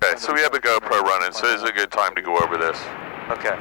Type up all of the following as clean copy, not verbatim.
Okay, so we have a GoPro running, so this is a good time to go over this. Okay.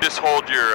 Just hold your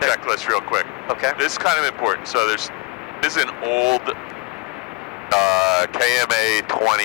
checklist real quick. Okay. This is kind of important. So this is an old KMA 20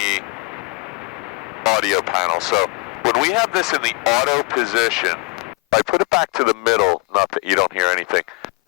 audio panel. So when we have this in the auto position, if I put it back to the middle, nothing, you don't hear anything.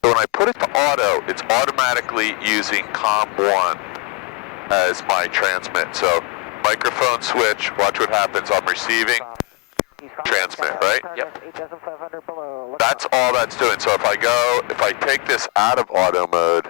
So when I put it to auto, it's automatically using COM1 as my transmit. So microphone switch, watch what happens. I'm receiving, transmit, right? Yep. That's all that's doing. So if I take this out of auto mode,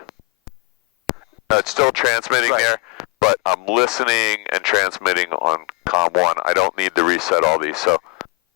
it's still transmitting there, but I'm listening and transmitting on COM1. I don't need to reset all these. So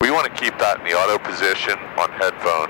we want to keep that in the auto position on headphone.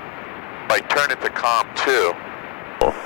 If I turn it to COM2,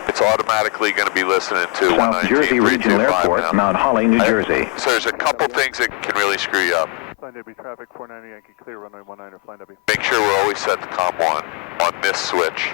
it's automatically going to be listening to South Jersey Regional Airport, now. Mount Holly, New Jersey. So there's a couple things that can really screw you up. Flying W traffic 490 Yankee clear runway 19 or flying W. Make sure we're always set to COM1 on this switch.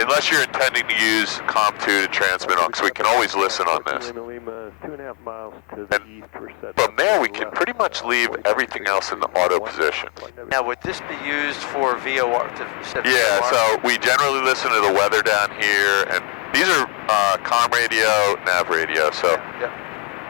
Unless you're intending to use COM2 to transmit on, because we can always listen on this. 2.5 miles to the east. From there, we can pretty much leave everything else in the auto position. Now, would this be used for VOR? Yeah, so we generally listen to the weather down here, and these are comm radio, nav radio. So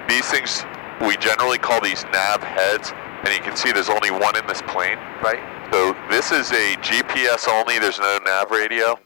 these things, we generally call these nav heads, and you can see there's only one in this plane. Right. So this is a GPS only, there's no nav radio,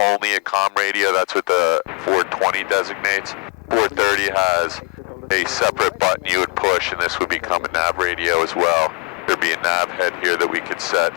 only a comm radio. That's what the 420 designates. 430 has a separate button you would push, and this would become a nav radio as well. There'd be a nav head here that we could set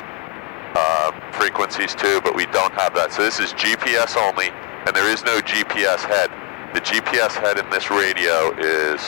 frequencies to, but we don't have that. So this is GPS only, and there is no GPS head. The GPS head in this radio is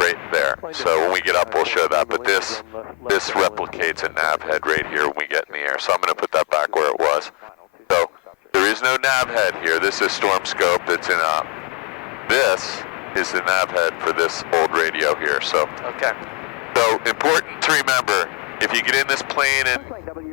right there. So when we get up, we'll show that. But this replicates a nav head right here when we get in the air. So I'm going to put that back where it was. So there is no nav head here. This is storm scope that's in up. This is the nav head for this old radio here. So so important to remember, if you get in this plane and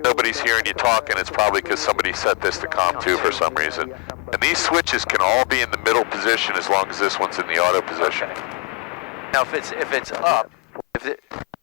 nobody's hearing you talking, it's probably because somebody set this to COM2 for some reason. And these switches can all be in the middle position as long as this one's in the auto position. Now, if it's up,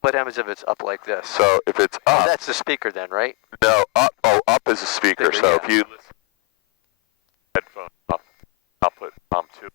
what happens if it's up like this? So if it's up, that's the speaker then, right? No, up. Oh, up is a speaker. So if you listen, headphone up, I'll put COM2.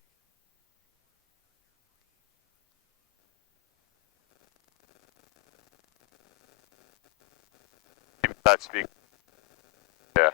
That speaker. Yeah,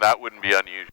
that wouldn't be unusual.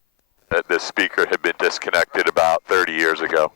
That this speaker had been disconnected about 30 years ago.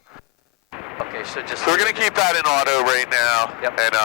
Okay, so we're going to keep that in auto right now. Yep. And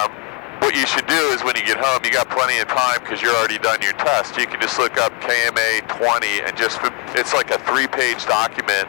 what you should do is when you get home, you got plenty of time because you're already done your test. You can just look up KMA 20 and just, it's like a 3-page document.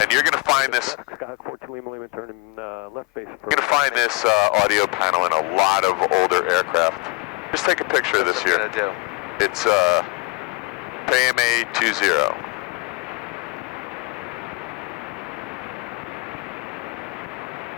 And you're going to find this, you're going to find this audio panel in a lot of older aircraft. Just take a picture of this here. It's KMA 20.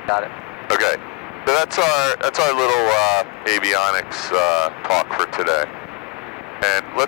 Got it. Okay, so that's our little avionics talk for today. And hey,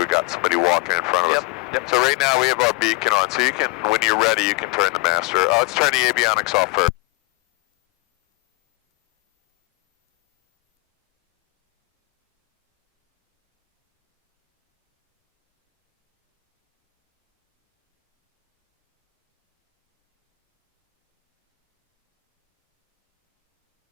we got somebody walking in front of us. Yep. So right now we have our beacon on. So you can, when you're ready, you can turn the master. Let's turn the avionics off first.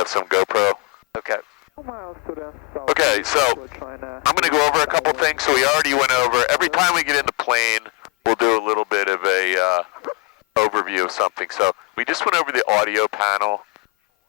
have some GoPro. Okay. Okay, so I'm going to go over a couple things. So we already went over, every time we get in the plane, we'll do a little bit of a overview of something. So we just went over the audio panel.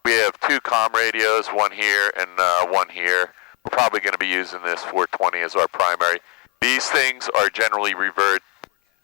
We have 2 comm radios, one here and one here. We're probably going to be using this 420 as our primary. These things are generally referred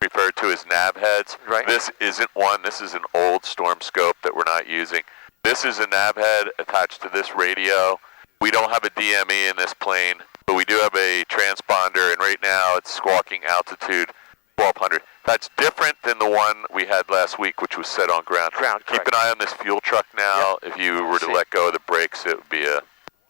to as nav heads. Right. This isn't one. This is an old storm scope that we're not using. This is a nav head attached to this radio. We don't have a DME in this plane, but we do have a transponder, and right now it's squawking altitude 1200. That's different than the one we had last week, which was set on ground. Keep an eye on this fuel truck now. Yep. If you were to let go of the brakes, it would be a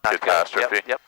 catastrophe. Yep.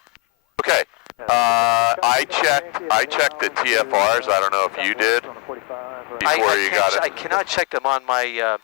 Okay. I checked the TFRs. I don't know if you did before you got it. I cannot check them on my.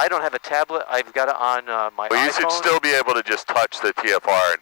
I don't have a tablet. I've got it on my iPhone. You should still be able to just touch the TFR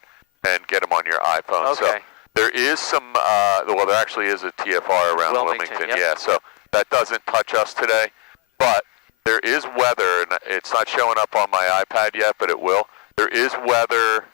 and get them on your iPhone. Okay. So there is some. Well, there actually is a TFR around Wilmington. Yep. Yeah. So that doesn't touch us today, but there is weather, and it's not showing up on my iPad yet, but it will. There is weather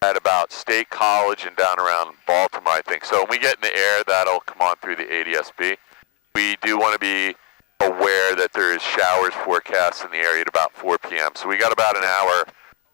at about State College and down around Baltimore, I think. So when we get in the air, that'll come on through the ADSB. We do want to be aware that there is showers forecast in the area at about 4 p.m. So we got about an hour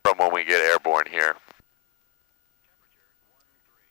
from when we get airborne here.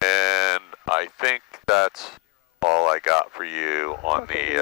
And I think that's all I got for you on the...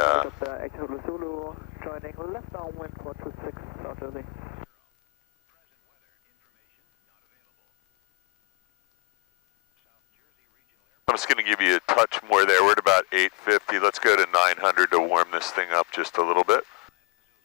I'm just going to give you a touch more there. We're at about 850. Let's go to 900 to warm this thing up just a little bit.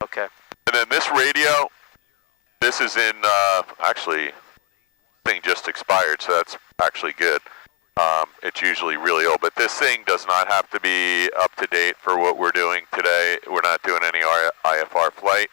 Okay. And then this radio, this is in, actually, thing just expired, so that's actually good. It's usually really old, but this thing does not have to be up to date for what we're doing today. We're not doing any IFR flight.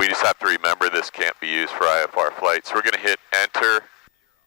We just have to remember this can't be used for IFR flight. So we're going to hit enter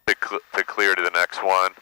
to clear to the next one.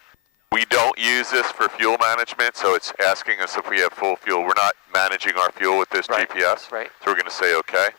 We don't use this for fuel management, so it's asking us if we have full fuel. We're not managing our fuel with this GPS, right. So we're going to say okay.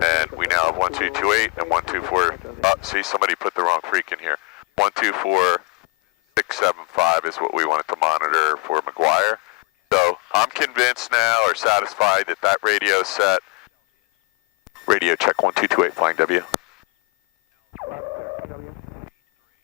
And we now have 1228 and 124. See, somebody put the wrong freak in here. 124675 is what we wanted to monitor for McGuire. So I'm convinced now, or satisfied, that that radio is set. Radio check 1228, flying W.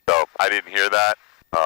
So I didn't hear that.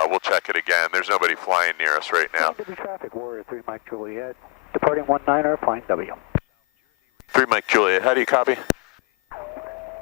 We'll check it again. There's nobody flying near us right now. Traffic, Warrior 3 Mike Juliet, departing 19er, flying W. 3 Mike Juliet, how do you copy?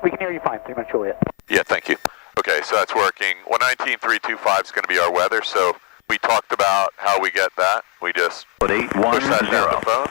We can hear you fine, 3 Mike Juliet. Yeah, thank you. Okay, so that's working. 119.325 is going to be our weather, so we talked about how we get that. We just push that down the phone.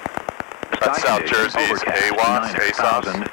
That's South Jersey's AWAS, ASOS.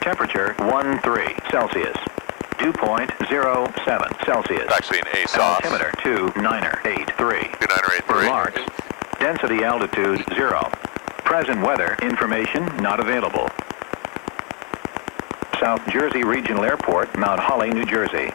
Temperature 13 Celsius. Dew point 07 Celsius. It's actually an ASOS. Altimeter 2983. 2983. Remarks. Density altitude 0. Present weather information not available. South Jersey Regional Airport, Mount Holly, New Jersey.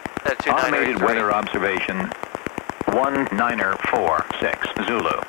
Automated weather observation 1946 Zulu.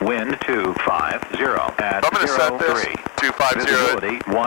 Wind 250 at I'm going to set this 250. Visibility 10.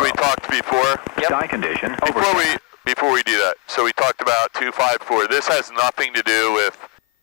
We talked before. Sky condition Before we do that, so we talked about 254. This has nothing to do with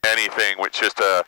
anything, which is just a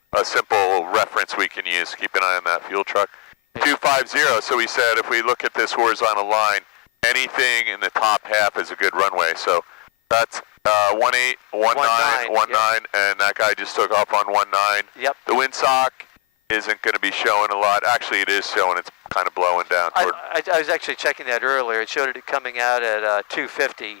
simple reference we can use. Keep an eye on that fuel truck. 250, so we said if we look at this horizontal line, anything in the top half is a good runway. So that's 18, 19, and that guy just took off on 19. Yep. The windsock isn't going to be showing a lot. Actually, it is showing. It's kind of blowing down toward... I was actually checking that earlier. It showed it coming out at 250.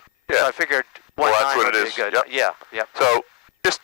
Yeah. So I figured 19 that's what it would is. be good. Yep. Yeah. So just,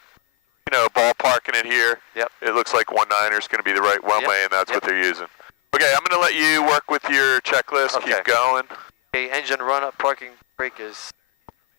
ballparking it here. Yep. It looks like 19er is going to be the right runway, and that's what they're using. Okay, I'm going to let you work with your checklist. Okay. Keep going. Okay, engine run-up, parking brake is...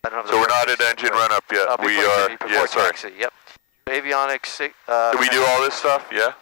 I don't have So we're not at engine run-up yet. We are... Before taxi, yep. Avionics... Did we do all this stuff? Yeah?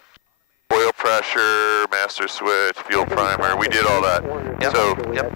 Oil pressure, master switch, fuel primer. We did all that. Yep. So Yep.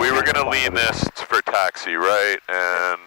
we were going to lean this for taxi, right? And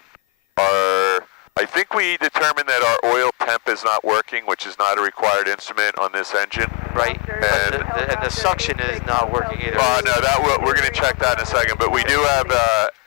I think we determined that our oil temp is not working, which is not a required instrument on this engine. Right. And the suction is not working either. No, we're going to check that in a second. But we do have...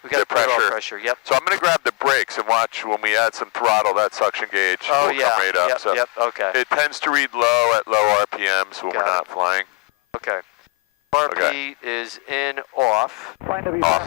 We got the pressure. pressure. Yep. So I'm going to grab the brakes and watch when we add some throttle, that suction gauge will come right up. Yep, so yep, okay. it tends to read low at low RPMs when we're not flying. Okay. RP is in, off. Off.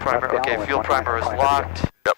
Primer, okay, fuel primer is locked. Yep.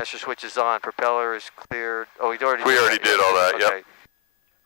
Master switch is on. Propeller is cleared. Oh, we already did all that, okay. yep.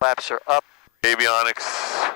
Flaps are up. Avionics.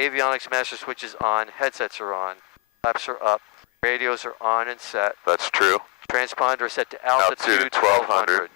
Avionics master switch is on. Headsets are on. Flaps are up. Radios are on and set. That's true. Transponder set to altitude 1200.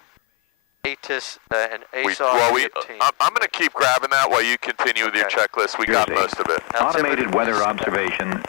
ATIS and ASOS 15. I'm going to keep grabbing that while you continue with your checklist. We got most of it. Automated weather observation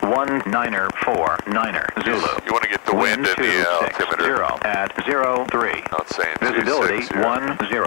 1949er Zulu. You want to get the wind in the altimeter. 0 at 03. Not saying Visibility 260. 10.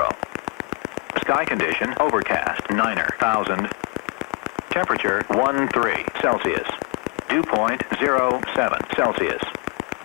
Sky condition overcast 9,000. Temperature 13 Celsius. Dew point 07 Celsius.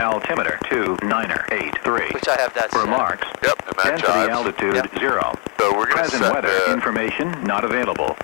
Altimeter 2983. Which I have that set. Remarks. Yep, and that Density jives. altitude 0. So we're going to Present set weather the information not available.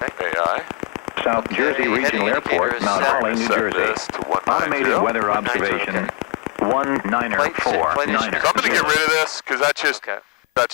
AI. South Jersey heading Regional indicator Airport, is Mount set. Holly, New Set Jersey. this to 190. Automated weather 190, observation okay. 1949er. So I'm going to get rid of this because that's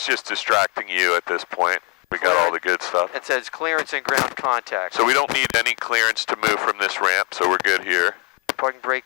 just distracting you at this point. We got all the good stuff. It says clearance and ground contact. So we don't need any clearance to move from this ramp, so we're good here. Parking brake.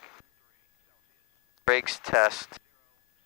Brakes test.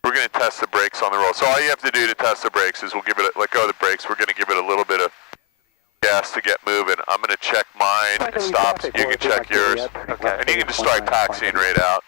We're going to test the brakes on the roll. So all you have to do to test the brakes is we'll give it let go of the brakes. We're going to give it a little bit of gas to get moving. I'm going to check mine. It stops. You can check yours. Okay. And you can just start taxiing right out.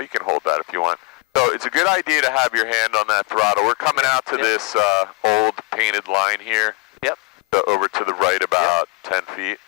You can hold that if you want. So it's a good idea to have your hand on that throttle. We're coming out to this old painted line here. Yep. So over to the right about 10 feet.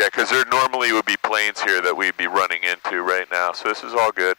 Yeah, because there normally would be planes here that we'd be running into right now. So this is all good.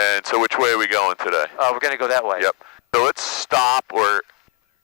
And so which way are we going today? We're going to go that way. Yep. So let's stop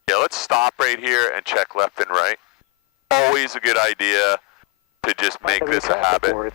let's stop right here and check left and right. Always a good idea to just make this a habit. I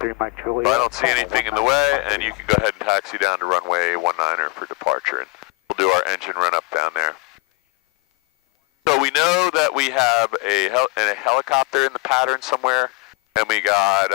don't see anything in the way, and you can go ahead and taxi down to runway 19er for departure, and we'll do our engine run up down there. So we know that we have a helicopter in the pattern somewhere, and we got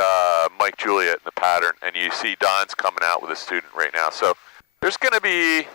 Mike Juliet in the pattern, and you see Don's coming out with a student right now. So there's going to be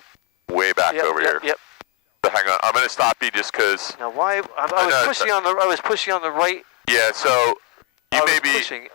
way back over here. Yep. So hang on, I'm going to stop you just because. Now why? I was pushing on the right. Yeah. So. You may be, pushing.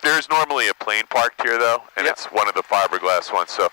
There's normally a plane parked here though, and it's one of the fiberglass ones. So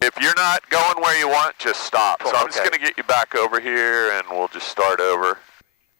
if you're not going where you want, just stop. So I'm just going to get you back over here, and we'll just start over.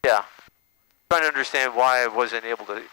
Yeah. Trying to understand why I wasn't able to hit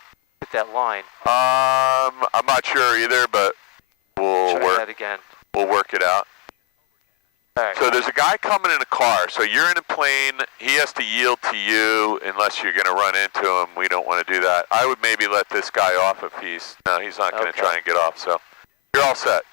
that line. I'm not sure either, but we'll Try that again. We'll work it out. All right. So there's a guy coming in a car. So you're in a plane. He has to yield to you unless you're going to run into him. We don't want to do that. I would maybe let this guy off if he's not going to try and get off. So you're all set.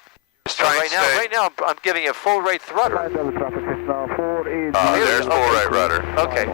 Just try and stay. Right now, I'm giving it full right rudder. There's full right rudder. Okay.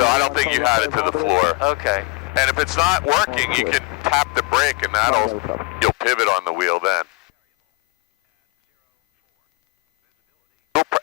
So I don't think you had it to the floor. Okay. And if it's not working, you can tap the brake, and you'll pivot on the wheel then.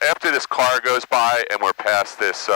After this car goes by and we're past this,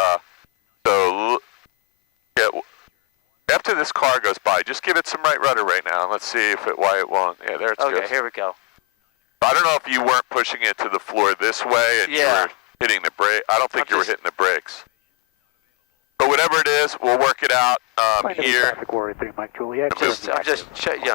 after this car goes by, just give it some right rudder right now, and let's see why it won't. Yeah, there it goes. Okay, here we go. I don't know if you weren't pushing it to the floor this way and you were hitting the brake. I don't think you were hitting the brakes. But whatever it is, we'll work it out here. I'm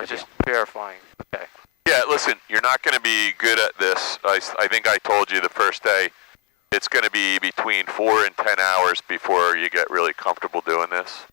just verifying. Okay. Yeah, listen, you're not going to be good at this. I think I told you the first day, it's going to be between 4 and 10 hours before you get really comfortable doing this.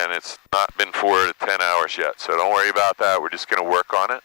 And it's not been 4 to 10 hours yet, so don't worry about that. We're just going to work on it.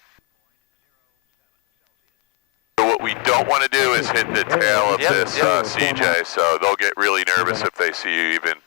So what we don't want to do is hit the tail of this CJ, so they'll get really nervous if they see you even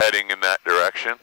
heading in that direction.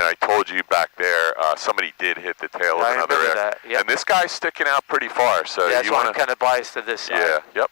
And I told you back there, somebody did hit the tail of another aircraft. Yep. And this guy's sticking out pretty far, so that's you why want I'm kind of biased to this side. Yeah, yep.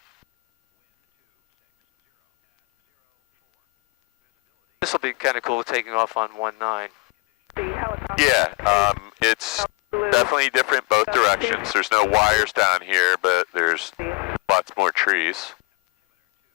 This will be kind of cool taking off on 19. Yeah, it's definitely different both directions. There's no wires down here, but there's lots more trees.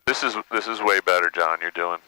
This is way better, John, you're doing.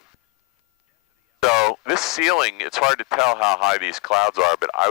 So this ceiling, it's hard to tell how high these clouds are, but I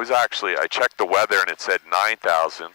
checked the weather and it said 9,000,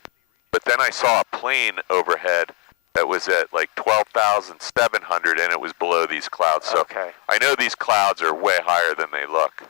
but then I saw a plane overhead that was at like 12,700 and it was below these clouds. So Okay. I know these clouds are way higher than they look.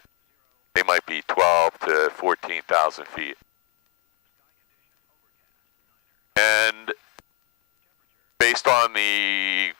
They might be 12 to 14,000 feet. And based on the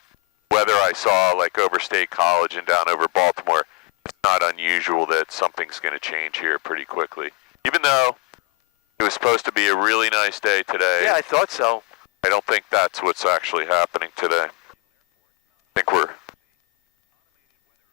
weather I saw like over State College and down over Baltimore, it's not unusual that something's going to change here pretty quickly. Even though it was supposed to be a really nice day today. Yeah, I thought so. I don't think that's what's actually happening today. I think we're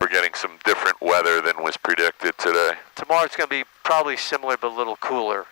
getting some different weather than was predicted today. Tomorrow it's going to be probably similar but a little cooler.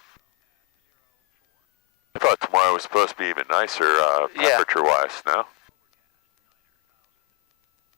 I thought tomorrow was supposed to be even nicer temperature-wise, no?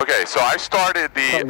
Okay, so I started the,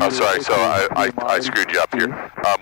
oh sorry, so I screwed you up here.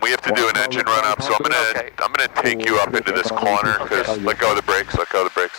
We have to do an engine run up, so I'm gonna take you up into this corner, because let go of the brakes, let go of the brakes.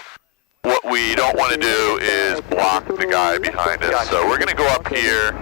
What we don't want to do is block the guy behind us, so we're gonna go up here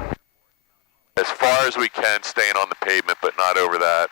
as far as we can, staying on the pavement, but not over that,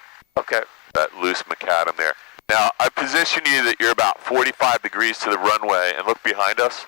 that loose macadam there. Now, I position you that you're about 45 degrees to the runway, and look behind us.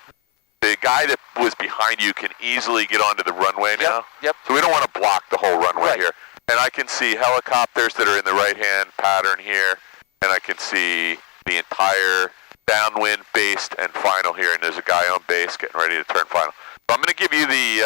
The guy that was behind you can easily get onto the runway now. Yep. So we don't want to block the whole runway here. And I can see helicopters that are in the right-hand pattern here, and I can see the entire downwind, base, and final here, and there's a guy on base getting ready to turn final. So I'm going to give you the,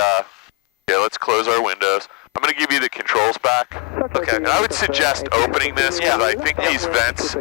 let's close our windows. I'm going to give you the controls back. Okay. And I would suggest opening this, because I think these vents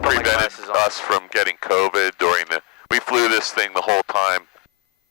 prevented us from getting COVID during we flew this thing the whole time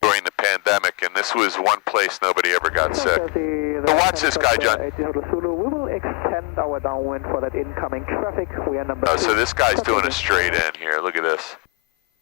during the pandemic, and this was one place nobody ever got sick. So watch this guy, John. We will extend our downwind for that incoming traffic. We are number 2. So this guy's doing a straight in here. Look at this.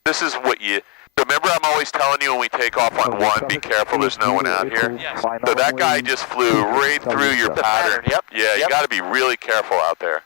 This is what you... So remember I'm always telling you when we take off on 1, be careful, there's no one out here? Yes. So that guy just flew right through your pattern. Yep. Yeah, you got to be really careful out there.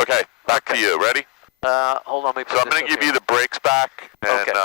Okay, back to you. Ready? Hold on, let me put So I'm going to give you the brakes back, and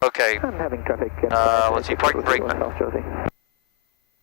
Okay. I'm having traffic. Let's see, park brake.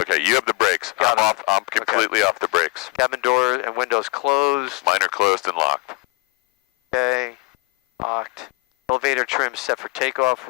Okay, you have the brakes. I'm completely off the brakes. Cabin door and windows closed. Mine are closed and locked. Okay. Locked. Elevator trim set for takeoff,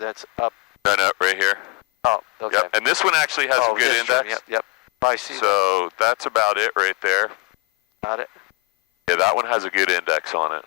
that's up. No, right here. Oh, okay. Yep, and this one actually has a good index. Yep. I see. So that's about it right there. Got it. Yeah, that one has a good index on it.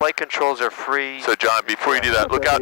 Flight controls are free. So John, before you do that, look out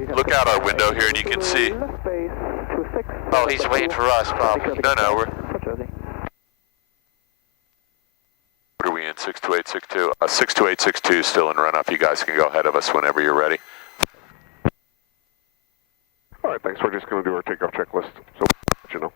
our window here, and you can see. Oh, he's waiting for us, probably. No, we're. What are we in? 62862. 62862 is still in run up. You guys can go ahead of us whenever you're ready. All right, thanks. We're just going to do our takeoff checklist, so you know.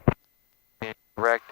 Correct.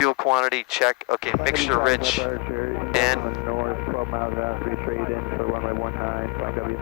Fuel quantity check. Okay, mixture rich. And north, 12 miles out, trade in for runway 19, flight W.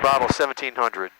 throttle 1700.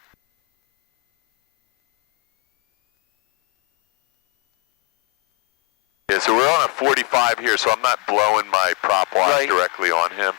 Yeah, so we're on a 45 here, so I'm not blowing my prop wash directly on him.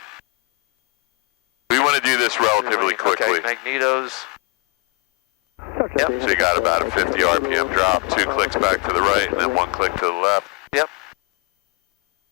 We want to do this relatively quickly. Okay, magnetos. Yep. So you got about a 50 RPM drop, 2 clicks back to the right, and then 1 click to the left. Yep.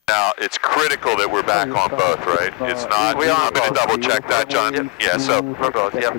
Now, it's critical that we're back on both, right? It's not, I'm going to double check that, John. Yep. Yeah, so We're both, yep.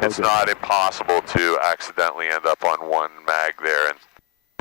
it's not impossible to accidentally end up on one mag there and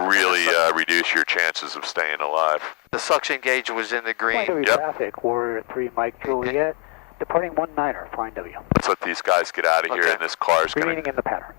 really reduce your chances of staying alive. The suction gauge was in the green. Yep. Traffic, Warrior 3, Mike Juliet, departing 19er, flying W. Let's let these guys get out of here, and this car's going Remaining to... in the pattern.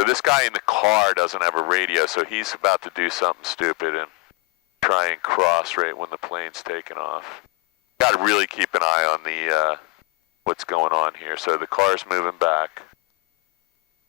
So this guy in the car doesn't have a radio, so he's about to do something stupid and try and cross right when the plane's taking off. Got to really keep an eye on the what's going on here. So the car's moving back.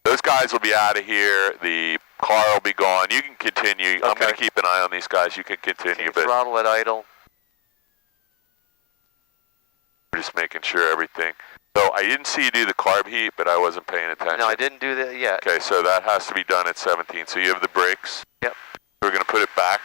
Those guys will be out of here. The car will be gone. You can continue. I'm going to keep an eye on these guys. You can continue, but throttle at idle. we're just making sure everything. So I didn't see you do the carb heat, but I wasn't paying attention. No, I didn't do that yet. Okay, so that has to be done at 17. So you have the brakes. Yep. We're going to put it back,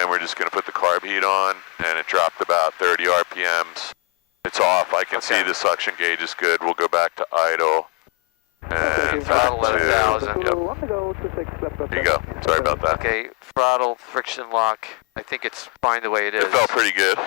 and we're just going to put the carb heat on, and it dropped about 30 RPMs. It's off. I can see the suction gauge is good. We'll go back to idle. And throttle back to, 11,000. yep. On the go, 26 left. There you go. Sorry about that. Okay, throttle, friction lock. I think it's fine the way it is. It felt pretty good.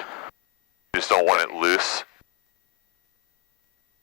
Just don't want it loose.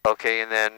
Okay, and then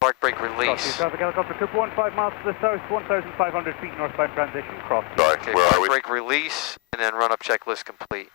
park brake release. Traffic helicopter Cooper 15 miles to the south, 1,500 feet northbound transition, cross. Sorry, Okay, where are park we? brake release, and then run up checklist complete.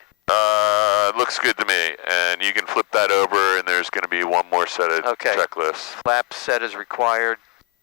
Looks good to me. And you can flip that over, and there's going to be one more set of checklists. Flap set is required.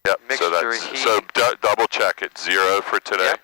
Yep. Mixture heat. So double check it. 0 for today. Yep.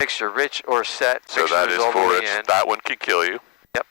Mixture rich or set. So Mixture that is all the for way rich. in. That one can kill you. Yep.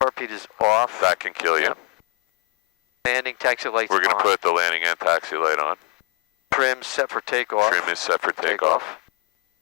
Carpet is off. That can kill you. Yep. Landing taxi lights We're going on. to put the landing and taxi light on. Trim set for takeoff. Trim is set for takeoff.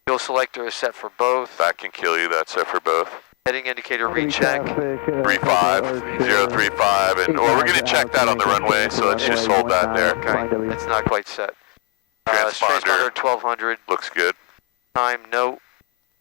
Fuel selector is set for both. That can kill you. That's set for both. Heading indicator recheck. 35, 035, and or we're going to check that on the runway, so let's just hold that there. Okay. It's not quite set. Transponder 1200. looks good. Time, no.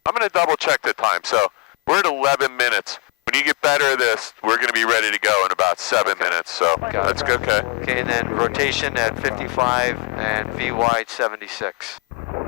I'm going to double check the time. So we're at 11 minutes. When you get better at this, we're going to be ready to go in about 7 minutes. So that's good. Okay. Okay, and then rotation at 55 and V wide 76.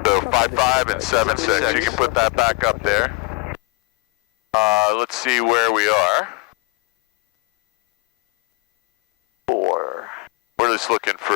So 55 and 76. You can put that back up there. Let's see where we are. 4. We're just looking for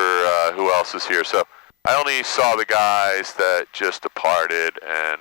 who else is here. So I only saw the guys that just departed, and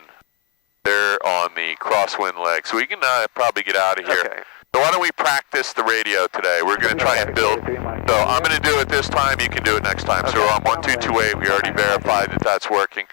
they're on the crosswind leg. So we can probably get out of here. Okay. So why don't we practice the radio today? We're going to try and build. So I'm going to do it this time. You can do it next time. So we're on 1228. We already verified that that's working.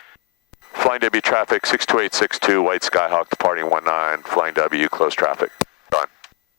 Flying W traffic 62862, White Skyhawk departing 19, flying W, close traffic. Done.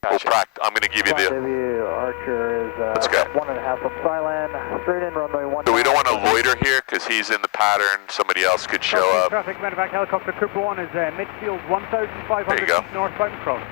Gotcha. We'll I'm going to give you the... Archer is Let's go. 1.5 from Skyland, straight in runway 19. So we don't want to loiter here because he's in the pattern. Somebody else could show up. Traffic medevac helicopter Cooper 1 is midfield 1,500 feet northbound cross.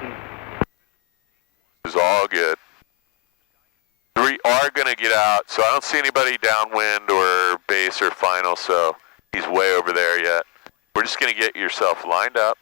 This is all good. 3 are going to get out, so I don't see anybody downwind or base or final, so he's way over there yet. We're just going to get yourself lined up,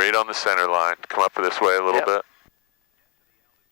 right on the center line. Come up this way a little bit.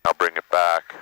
I'll bring it back.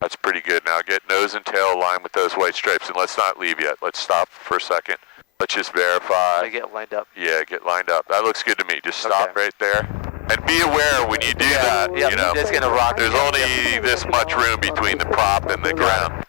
That's pretty good. Now get nose and tail aligned with those white stripes, and let's not leave yet. Let's stop for a second. Let's just verify. I get lined up. Yeah, get lined up. That looks good to me. Just stop right there. And be aware when you do that, you know, it's going to rock. there's only this much room between the prop and the ground.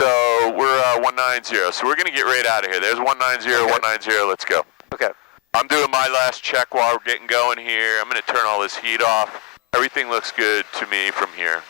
So we're 190, so we're going to get right out of here. There's 190, 190, let's go. Okay. I'm doing my last check while we're getting going here. I'm going to turn all this heat off. Everything looks good to me from here.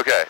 Okay.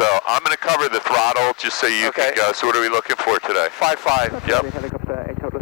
So I'm going to cover the throttle just so you can go. So what are we looking for today? 5.5. Yep.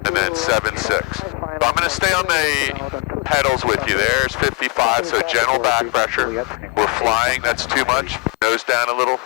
And then 7.6. So I'm going to stay on the pedals with you. There's 55, so gentle back pressure. We're flying, that's too much. Nose down a little.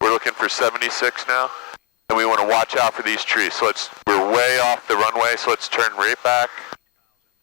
We're looking for 76 now. And we want to watch out for these trees. So we're way off the runway, so let's turn right back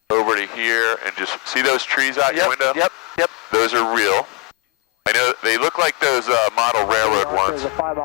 over to here and just see those trees out your window? Yep. Those are real. I know they look like those model railroad ones. I'm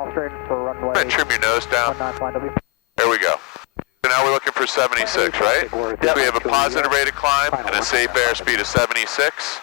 going to trim your nose down. There we go. So now we're looking for 76, right? Yep. We have a positive rate of climb and a safe airspeed of 76.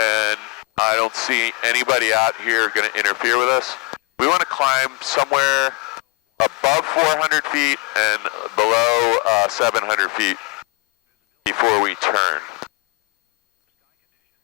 And I don't see anybody out here going to interfere with us. We want to climb somewhere above 400 feet and below 700 feet before we turn.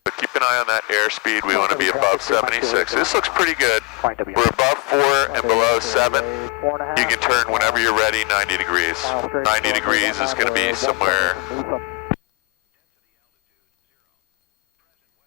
But keep an eye on that airspeed. We want to be above 76. This looks pretty good. We're above 4 and below 7. You can turn whenever you're ready, 90 degrees. 90 degrees is going to be somewhere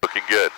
looking good.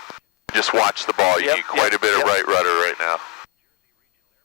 Just watch the ball. You need quite a bit of right rudder right now.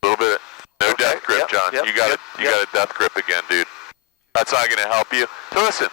A little bit. No death grip, John. You got a death grip again, dude. That's not going to help you. So listen,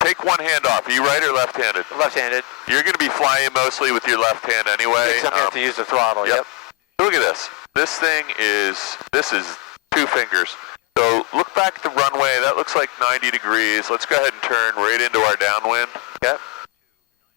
take one hand off. Are you right or left-handed? Left-handed. You're going to be flying mostly with your left hand anyway. I'm going to have to use the throttle, Yep. Look at this. This is 2 fingers. So look back at the runway. That looks like 90 degrees. Let's go ahead and turn right into our downwind. Yep.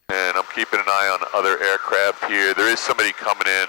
And I'm keeping an eye on other aircraft here. There is somebody coming in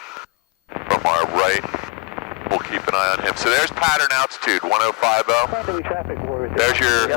from our right. We'll keep an eye on him. So there's pattern altitude, 1050. There's your,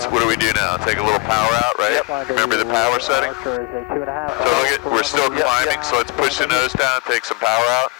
so what do we do now? Take a little power out, right? Remember the power setting? So look at, we're still climbing, so let's push the nose down, take some power out.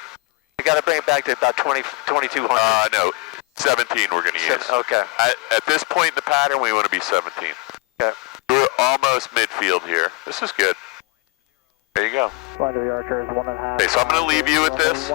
You got to bring it back to about 2200. No, 17 we're going to use. Okay. At this point in the pattern, we want to be 17. Okay. We're almost midfield here. This is good. There you go. Flight of the Archer is 1.5. Okay, so I'm going to leave you with this.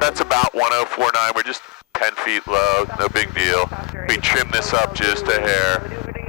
That's about 1049. We're just 10 feet low. No big deal. We trim this up just a hair.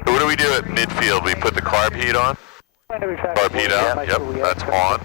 So what do we do at midfield? We put the carb heat on? Carb heat out. Yep, that's on.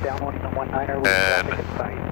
And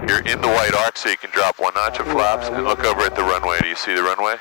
you're in the white arc, so you can drop one notch of flaps and look over at the runway. Do you see the runway?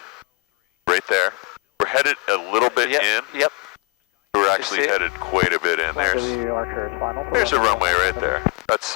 Right there. We're headed a little bit in. Yep. We're actually headed quite a bit in. There's a runway right there. That's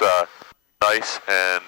nice and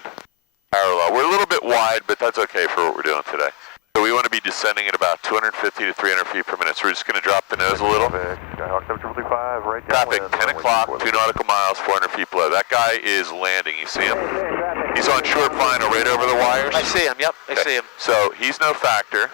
parallel. We're a little bit wide, but that's okay for what we're doing today. So we want to be descending at about 250 to 300 feet per minute. So we're just going to drop the nose a little. Skyhawk 755, right Traffic, 10 o'clock, 2 nautical miles, 400 feet below. That guy is landing. You see him? He's on short final right over the wires. I see him, yep, I see him. So he's no factor.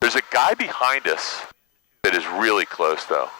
There's a guy behind us that is really close, though.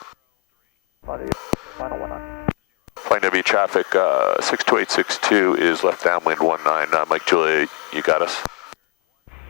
Flying W traffic, 62862 is left downwind 19. Mike Julia, you got us?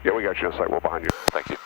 Yeah, we got you on site. We're behind you. Thank you.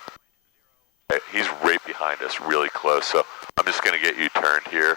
Okay, he's right behind us, really close, so I'm just going to get you turned here.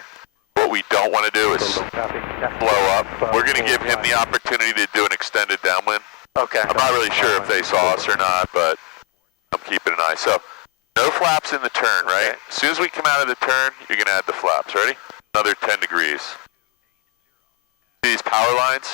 What we don't want to do is blow up. We're going to give him the opportunity to do an extended downwind. Okay. I'm not really sure if they saw us or not, but I'm keeping an eye. So, no flaps in the turn, right? Okay. As soon as we come out of the turn, you're going to add the flaps. Ready? Another 10 degrees. See these power lines?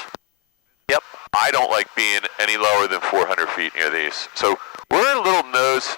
Yep. I don't like being any lower than 400 feet near these. So we're a little nose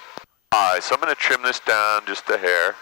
high, so I'm going to trim this down just a hair.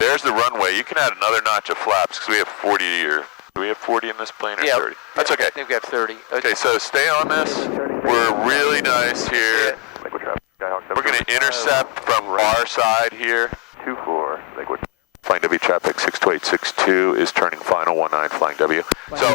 There's the runway. You can add another notch of flaps because we have 40 here. Do we have 40 in this plane or 30? That's okay. I think we have 30. Okay, so stay on this. We're really nice here. We're going to intercept from our side here. 24, liquid. Flying W traffic 62862 is turning final 19 flying W. So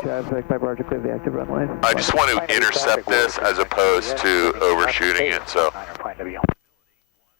I just want to intercept this as opposed to overshooting it. So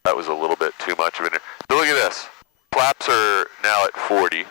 that was a little bit too much of an. So look at this. Flaps are now at 40.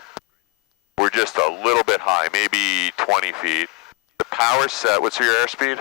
We're just a little bit high, maybe 20 feet. The power set. What's your airspeed?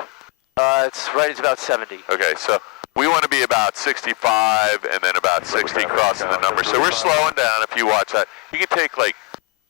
It's about 70. Okay, so we want to be about 65 and then about 60 crossing the number. So we're slowing down if you watch that. You can take like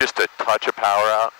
just a touch of power out.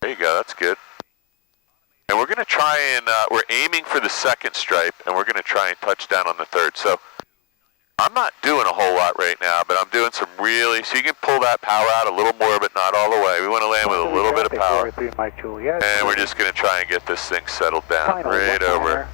There you go, that's good. And we're going to try and, we're aiming for the second stripe and we're going to try and touch down on the third. So I'm not doing a whole lot right now, but I'm doing some really, so you can pull that power out a little more, but not all the way. We want to land with a little bit of power. And we're just going to try and get this thing settled down right over.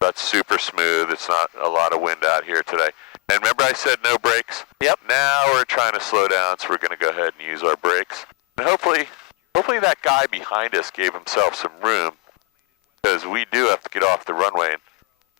That's super smooth. It's not a lot of wind out here today. And remember I said no brakes? Yep. Now we're trying to slow down, so we're going to go ahead and use our brakes. And hopefully that guy behind us gave himself some room, because we do have to get off the runway. And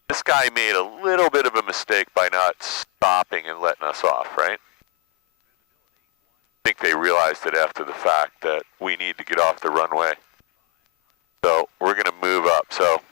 this guy made a little bit of a mistake by not stopping and letting us off, right? I think they realized it after the fact that we need to get off the runway. So we're going to move up. So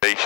they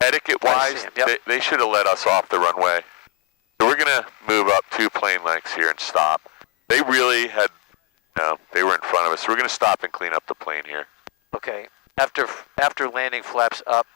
etiquette-wise, they should have let us off the runway. So we're going to move up 2 plane lengths here and stop. They really had, they were in front of us. So we're going to stop and clean up the plane here. Okay. After landing flaps up,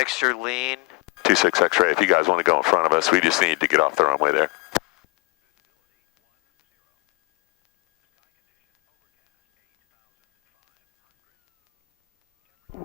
extra lean. 26 X-ray, if you guys want to go in front of us, we just need to get off the runway there.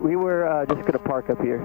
We were just going to park up here.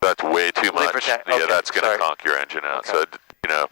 That's way too much. Okay, Yeah, that's going to conk your engine out. Okay. So,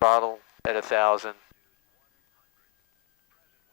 Throttle at 1,000.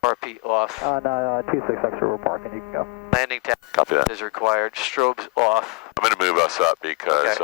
RP off. No, 26 extra, we're parking, you can go. Landing tap copy that. is required. Strobes off. I'm going to move us up because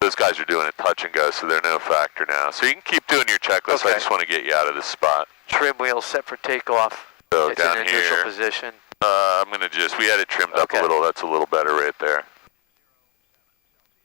those guys are doing a touch and go, so they're no factor now. So you can keep doing your checklist. Okay. I just want to get you out of this spot. Trim wheel set for takeoff. So it's down in here, initial position. I'm going to we had it trimmed up a little. That's a little better right there.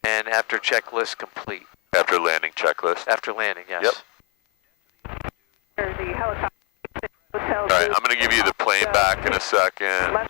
And after checklist complete. After landing checklist. After landing, yes. Yep. All right, I'm going to give you the plane back in a second.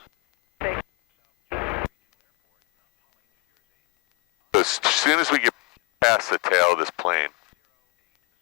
So So as soon as we get past the tail of this plane,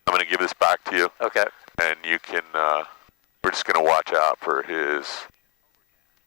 I'm going to give this back to you. Okay. And you can, we're just going to watch out for his...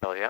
Oh, yeah.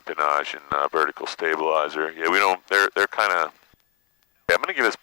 Empennage and vertical stabilizer. Yeah, we don't, they're kind of... Yeah, I'm going to give this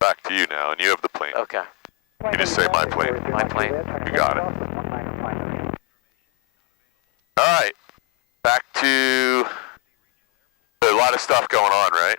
back to you now, and you have the plane. Okay. You just say my plane. My plane. You got it. All right. Back to a lot of stuff going on, right?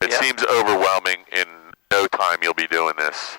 It seems overwhelming. In no time you'll be doing this.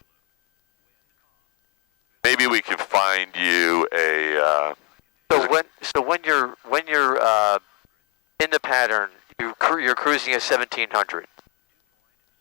Maybe we can find you a... So when you're in the pattern, you're cruising at 1700.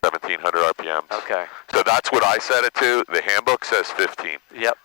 1700 RPMs. Okay. So that's what I set it to. The handbook says 15. Yep.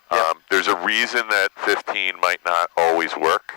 There's a reason that 15 might not always work.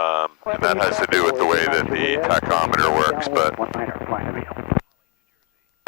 And that has to do with the way that the tachometer works. But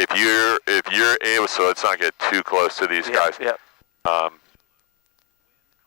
if you're able, so let's not get too close to these guys. Yep.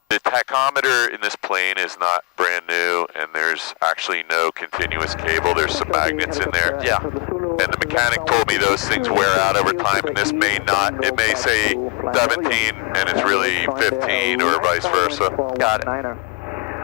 The tachometer in this plane is not brand new, and there's actually no continuous cable. There's some magnets in there. Yeah. And the mechanic told me those things wear out over time, and this may not. It may say 17, and it's really 15, or vice versa. Got it.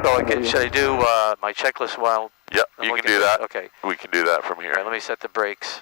So should I do my checklist while? Yep, you can do that. Okay. We can do that from here. All right, let me set the brakes.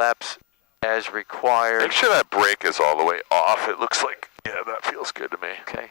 Laps as required. Make sure that brake is all the way off. It looks like, yeah, that feels good to me. Okay.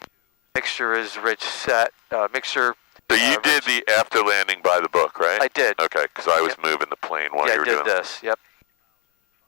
Mixture is rich set. Mixture. So you did the after landing by the book, right? I did. Okay, because I was moving the plane while you were doing it. Yeah, I did this. Yep.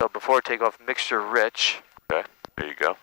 So before takeoff, mixture rich. Okay, there you go.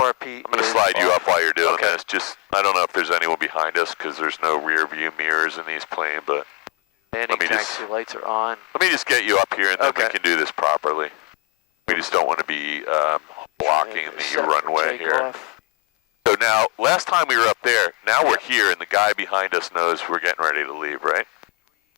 RP. I'm going to slide you up while you're doing this. Just, I don't know if there's anyone behind us because there's no rear view mirrors in these planes, but landing taxi lights are on. Let me just get you up here and then we can do this properly. We just don't want to be blocking the runway here. So now, last time we were up there, now we're here and the guy behind us knows we're getting ready to leave, right?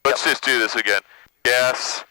Let's just do this again. Gas,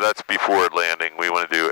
that's before landing. We want to do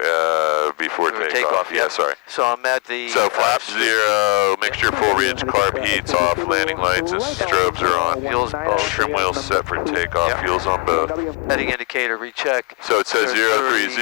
before takeoff. Yeah, sorry. So I'm at the... So flaps 0, mixture full ridge, carb heats off, landing lights and strobes are on. Fuels both. Trim wheels set for takeoff, fuels on both. Heading indicator recheck. So it says 030.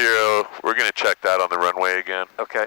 We're going to check that on the runway again. Okay.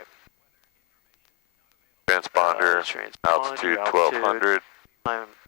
Transponder, altitude 1200.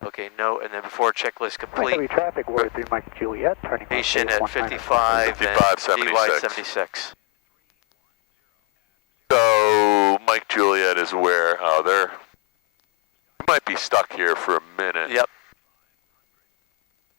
Okay, no, and then before checklist complete. Traffic word through Mike Juliet, turning Station at 55 and 76. So Mike Juliet is aware. Oh, we might be stuck here for a minute. Yep.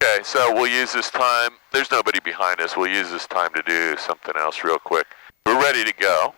Okay, so we'll use this time. There's nobody behind us. We'll use this time to do something else real quick. We're ready to go.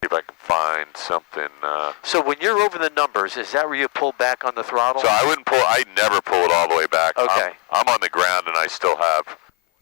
See if I can find something. So when you're over the numbers, is that where you pull back on the throttle? So I never pull it all the way back. Okay. I'm on the ground and I still have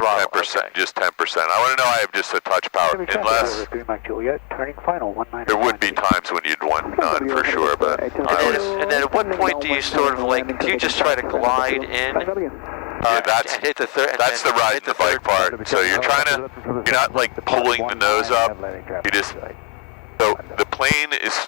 10%, just 10%. I want to know I have just a touch power, unless there would be times when you'd want none for sure, but and then at what point do you sort of like, do you just try to glide in? Yeah, that's hit the third. That's the ride the bike part. So you're not like pulling the nose up. You just, so the plane is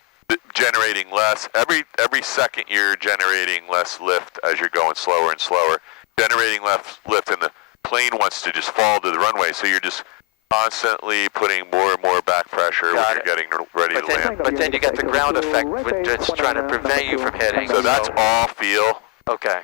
generating less. Every second you're generating less lift as you're going slower and slower. Generating less lift, and the plane wants to just fall to the runway. So you're just constantly putting more and more back pressure when you're getting ready to land. But then you get the ground effect, which is trying to prevent you from hitting. So that's all feel. Okay.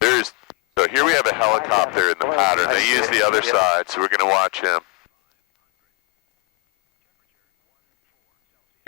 So here we have a helicopter in the pattern. They use the other side, so we're going to watch him.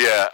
Yeah,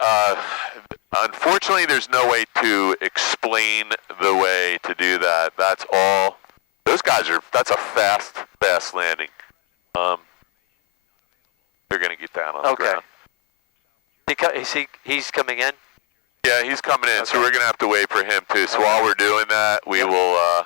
unfortunately there's no way to explain the way to do that. That's all. Those guys that's a fast landing. They're going to get down on the ground. He's coming in? Yeah, he's coming in, so we're going to have to wait for him too. So while we're doing that, we will...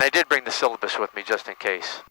I did bring the syllabus with me just in case.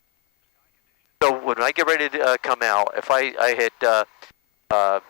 So when I get ready to come out, if I hit, it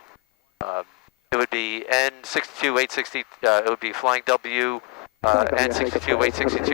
would be N62860, it would be flying W, N62862.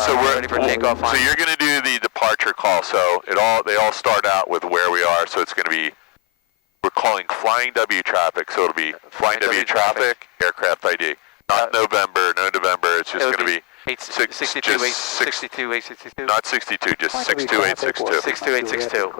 So we're ready for takeoff. So you're going to do the departure call. So they all start out with where we are. So it's going to be, we're calling flying W traffic. So it'll be flying W traffic, aircraft ID. Not November, no November. It's just going to be 62, 862. Not 62, just 62862. 62862.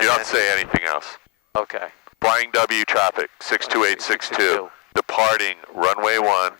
You don't say anything else. Okay. Flying W traffic, 62862. Departing runway 1.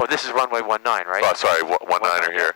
Well, this is runway 19, right? Oh, sorry, 19er here.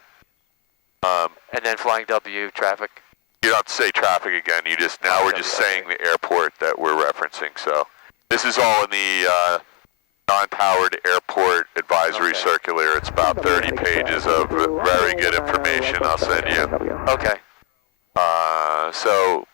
And then flying W traffic. You don't have to say traffic again. You just now we're just saying the airport that we're referencing. So this is all in the non-powered airport advisory circular. It's about 30 pages of very good information I'll send you. Okay. So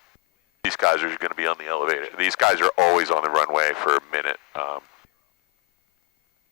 these guys are going to be on the elevator. These guys are always on the runway for a minute.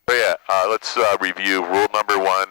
So yeah, let's review rule number 1.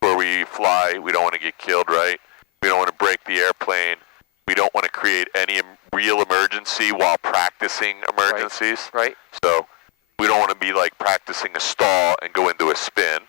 Before we fly, we don't want to get killed, right? We don't want to break the airplane. We don't want to create any real emergency while practicing emergencies. Right. So we don't want to be like practicing a stall and go into a spin.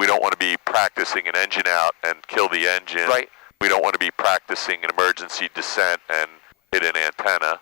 We don't want to be practicing an engine out and kill the engine. Right. We don't want to be practicing an emergency descent and hit an antenna.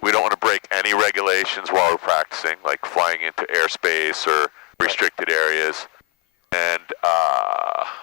We don't want to break any regulations while we're practicing, like flying into airspace or restricted areas. And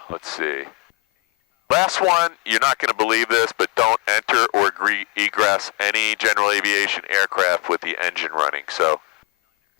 let's see. Last one, you're not going to believe this, but don't enter or egress any general aviation aircraft with the engine running. So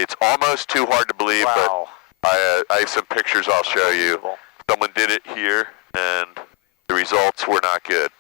it's almost too hard to believe, but I have some pictures I'll show you. Someone did it here, and the results were not good.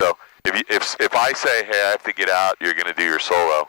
So if I say, hey, I have to get out, you're going to do your solo,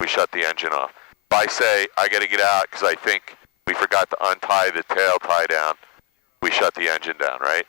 we shut the engine off. If I say, I got to get out because I think we forgot to untie the tail tie down, we shut the engine down, right?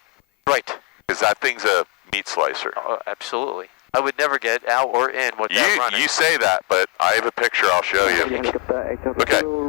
Right. Because that thing's a meat slicer. Oh, absolutely. I would never get out or in with that running. You say that, but I have a picture I'll show you.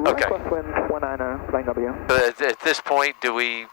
Okay. At this point, do we...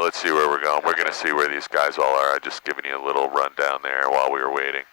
Let's see where we're going. We're going to see where these guys all are. I'm just giving you a little rundown there while we were waiting.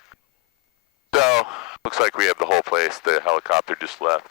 So, looks like we have the whole place. The helicopter just left.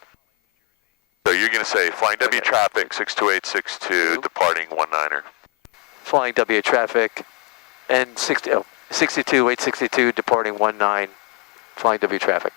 So you're going to say, flying W traffic, 62862, departing 19er. Flying W traffic, and 62862, departing 19, flying W traffic.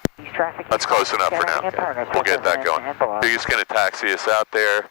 That's close enough for now. Okay. We'll get that going. So you're just going to taxi us out there.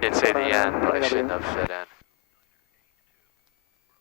Didn't say the end, but I shouldn't have said end.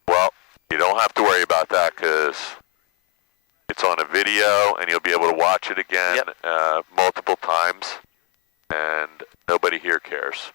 Well, you don't have to worry about that because it's on a video and you'll be able to watch it again multiple times, and nobody here cares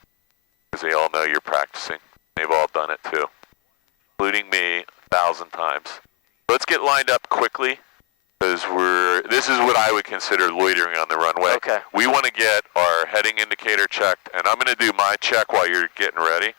because they all know you're practicing. They've all done it too, including me 1,000 times. Let's get lined up quickly because this is what I would consider loitering on the runway. Okay. We want to get our heading indicator checked, and I'm going to do my check while you're getting ready.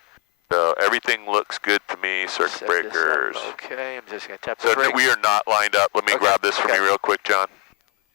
So everything looks good to me, circuit breakers. Okay, I'm just going to tap the So brakes. we are not lined up. Let me grab this from you real quick, John.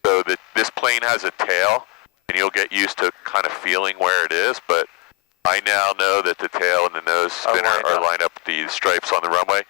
So this plane has a tail, and you'll get used to kind of feeling where it is, but I now know that the tail and the nose spinner are lined up with the stripes on the runway.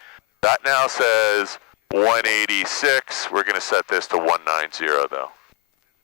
That now says 186. We're going to set this to 190, though.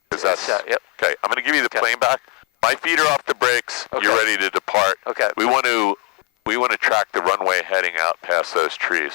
Because that's, okay, I'm going to give you the plane back. My feet are off the brakes. You're ready to depart. Okay. We want to track the runway heading out past those trees.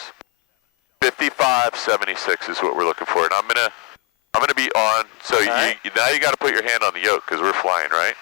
5576 is what we're looking for, and I'm gonna be on. So now you got to put your hand on the yoke because we're flying, right?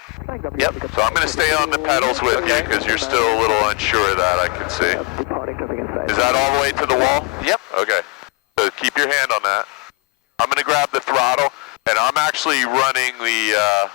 Yep. So I'm gonna stay on the pedals with you because you're still a little unsure of that. I can see. Is that all the way to the wall? Yep. Okay. So keep your hand on that. I'm gonna grab the throttle, and I'm actually running the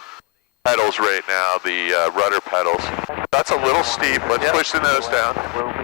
pedals right now, the rudder pedals. That's a little steep. Let's push the nose down.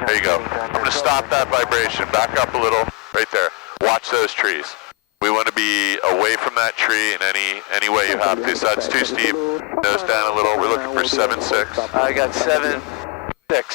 There you go. I'm going to stop that vibration. Back up a little. Right there. Watch those trees. We want to be away from that tree in any way you have to. So that's too steep. Nose down a little. We're looking for 76. I got 76.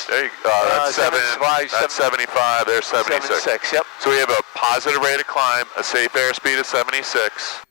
There you go. That's 75. There's 76. 76, yep. So we have a positive rate of climb, a safe airspeed of 76.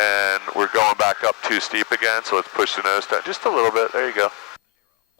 And we're going back up too steep again, so let's push the nose down just a little bit. There you go.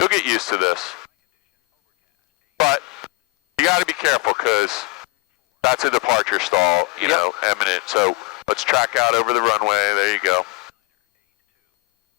You'll get used to this. But you got to be careful because that's a departure stall, you know, imminent. So let's track out over the runway. There you go.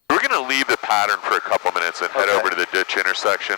We're going to leave the pattern for a couple minutes and head over to the ditch intersection.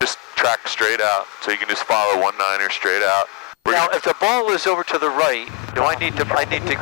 Just track straight out, so you can just follow 19er straight out. Now, if the ball is over to the right, do I need to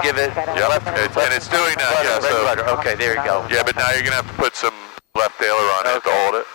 give it left? And it's doing that, yeah, so. Rudder. Okay, there you go. Yeah, but now you're going to have to put some left aileron in to hold it.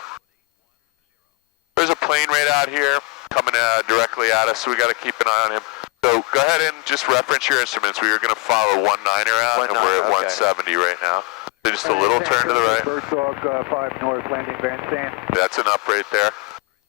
There's a plane right out here coming directly at us, so we got to keep an eye on him. So go ahead and just reference your instruments. We were going to follow 19er out, and we're at 170 right now. So just a little turn to the right. Bird Dog 5 North, landing bandstand. That's an up right there.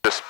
Just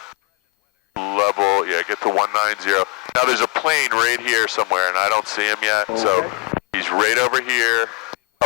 level, yeah, get to 190. Now there's a plane right here somewhere, and I don't see him yet. Okay. So he's right over here, a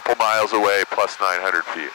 couple miles away, plus 900 feet.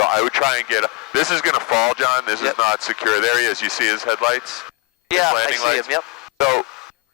So I would try and get, this is going to fall, John. This is not secure. There he is. You see his headlights? Yeah, I see him, yep. So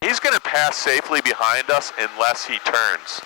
he's going to pass safely behind us unless he turns.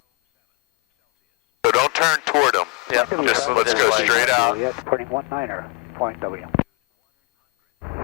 So don't turn toward him. Yep. Just let's go straight out. Turning 19er, flying W.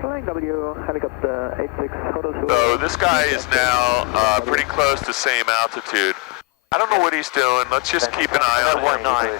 Flying W, helicopter 86, Hotel. So this guy is now pretty close to same altitude. I don't know what he's doing. Let's just keep an eye on him. 19.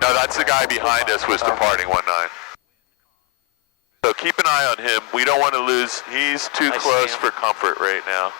No, that's the guy behind us was departing 19. So keep an eye on him. We don't want to lose. He's too close for comfort right now.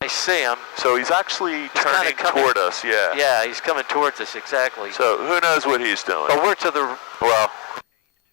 I see him. So he's actually turning toward us, yeah. Yeah, he's coming towards us, exactly. So who knows what he's doing? But we're to the... Well,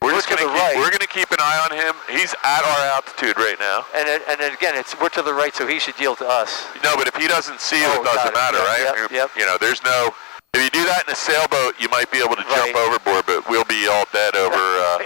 we're going to keep an eye on him. He's at our altitude right now. And again, we're to the right, so he should yield to us. No, but if he doesn't see you, it doesn't matter, right? Yep. You know, there's no... If you do that in a sailboat, you might be able to jump overboard, but we'll be all dead over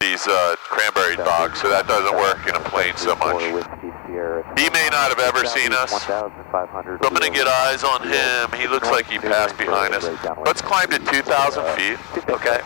these cranberry bogs, so that doesn't work in a plane so much. He may not have ever seen us, so I'm going to get eyes on him. He looks like he passed behind us. Let's climb to 2,000 feet. Okay.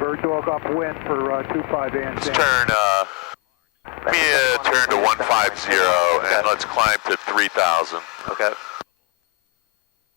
Bird Dog upwind for 25 and Let's turn to 150 and let's climb to 3,000. Okay.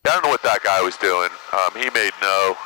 I don't know what that guy was doing. He made no.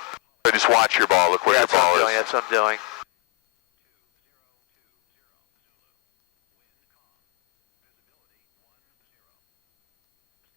So just watch your ball. Look where your ball is. That's what I'm doing.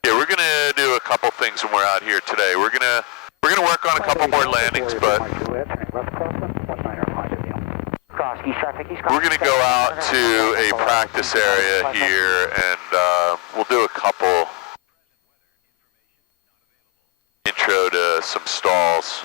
Yeah, we're gonna do a couple things when we're out here today. We're gonna work on a couple more landings, but we're gonna go out to a practice area here, and we'll do a couple intro to some stalls,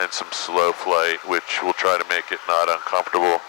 and some slow flight, which we'll try to make it not uncomfortable.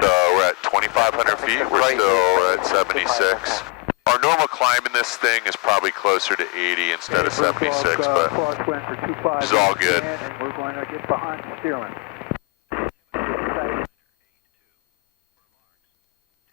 So we're at 2,500 feet. We're still at 76. Our normal climb in this thing is probably closer to 80 instead of 76, but it's all good. And we're going to get behind steering.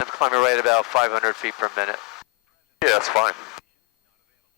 I'm climbing right about 500 feet per minute. Yeah, that's fine.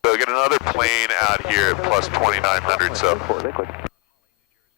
So we get another plane out here at plus 2,900, so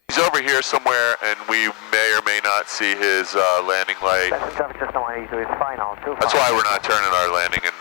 he's over here somewhere, and we may or may not see his landing light. That's why we're not turning our landing and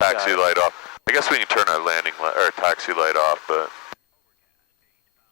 taxi light off. I guess we can turn our landing light or taxi light off, but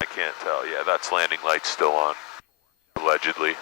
I can't tell. Yeah, that's landing light still on, allegedly.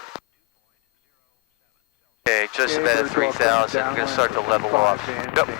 Okay, just about at 3,000. We're going to start to level off. Yep.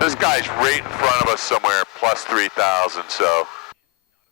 This guy's right in front of us somewhere, plus 3,000, so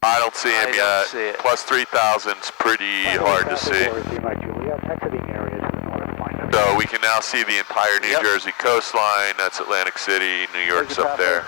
I don't see him yet. Plus 3,000's pretty hard to see. So we can now see the entire New Jersey coastline. That's Atlantic City, New York's up there.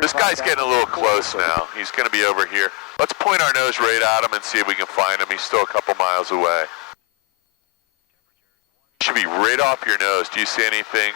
This guy's getting a little close now. He's going to be over here. Let's point our nose right at him and see if we can find him. He's still a couple miles away. Should be right off your nose. Do you see anything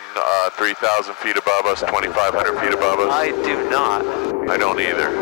3,000 feet above us, 2,500 feet above us? I do not. I don't either.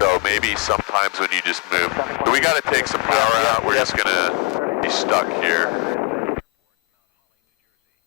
So maybe sometimes when you just move. But we got to take some power out. We're just going to be stuck here.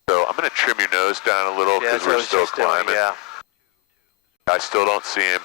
So I'm going to trim your nose down a little because we're still climbing. I still don't see him.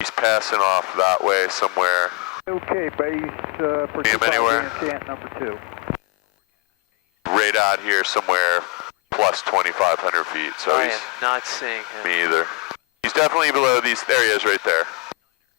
He's passing off that way somewhere. Okay, base for see him anywhere? number 2. Right out here somewhere, plus 2,500 feet. So I am not seeing him. Me either. He's definitely below these. There he is, right there.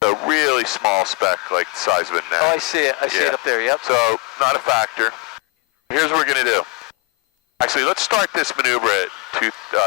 A really small speck, like the size of a net. Oh, I see it. I see it up there. Yep. So not a factor. Here's what we're gonna do. Actually, let's start this maneuver at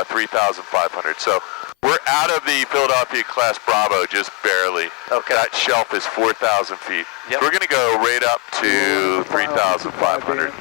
3,500. So We're out of the Philadelphia class Bravo, just barely. Okay. That shelf is 4,000 feet. Yep. So we're going to go right up to 3,500.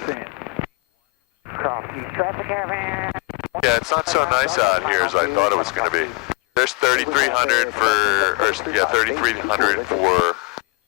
Yeah, it's not so nice out here as I thought it was going to be. There's 3,300 3,300 for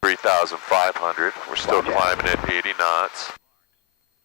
3,500. We're still climbing at 80 knots.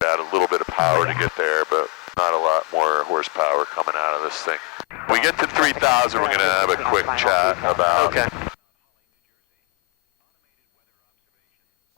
Add a little bit of power to get there, but not a lot more horsepower coming out of this thing. When we get to 3,000, we're going to have a quick chat about... Okay.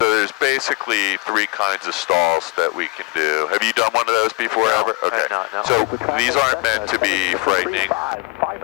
So there's basically 3 kinds of stalls that we can do. Have you done one of those before, No, ever? Okay. no. So these aren't meant to be frightening,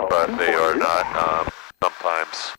but they are not. Sometimes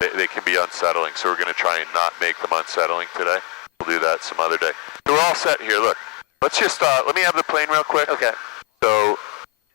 they can be unsettling, so we're going to try and not make them unsettling today. We'll do that some other day. So we're all set here. Look, let's just, let me have the plane real quick. Okay. So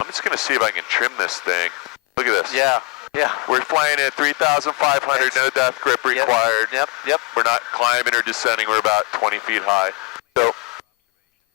I'm just going to see if I can trim this thing. Look at this. Yeah. We're flying at 3,500, no death grip required. Yep. We're not climbing or descending. We're about 20 feet high. So I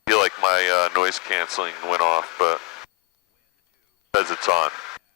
feel like my noise canceling went off, but it says it's on.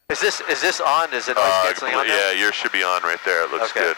Is this on? Is it noise canceling on now? Yeah, yours should be on right there. It looks good.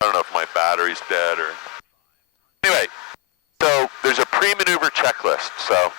I don't know if my battery's dead or... Anyway, so there's a pre-maneuver checklist. So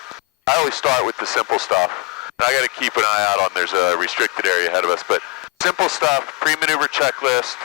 I always start with the simple stuff. And I got to keep an eye out on, there's a restricted area ahead of us, but simple stuff, pre-maneuver checklist.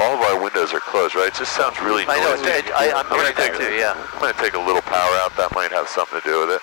All of our windows are closed, right? It just sounds really noisy. I know, I'm hearing that too, yeah. I'm going to take a little power out. That might have something to do with it.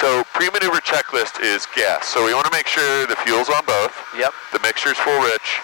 So pre-maneuver checklist is gas. So we want to make sure the fuel's on both. Yep. The mixture's full rich.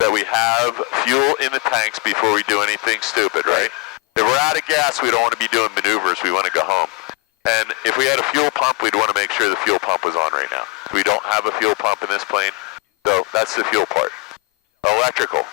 That we have fuel in the tanks before we do anything stupid, right? If we're out of gas, we don't want to be doing maneuvers. We want to go home. And if we had a fuel pump, we'd want to make sure the fuel pump was on right now. We don't have a fuel pump in this plane, so that's the fuel part. Electrical.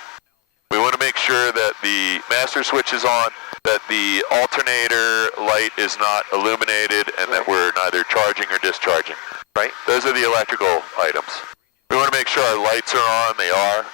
We want to make sure that the master switch is on, that the alternator light is not illuminated, and that we're neither charging or discharging. Right? Those are the electrical items. We want to make sure our lights are on. They are.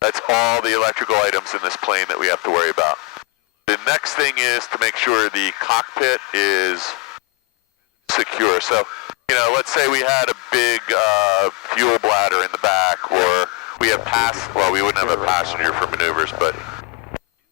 That's all the electrical items in this plane that we have to worry about. The next thing is to make sure the cockpit is secure. So, you know, let's say we had a big fuel bladder in the back, or we have well, we wouldn't have a passenger for maneuvers, but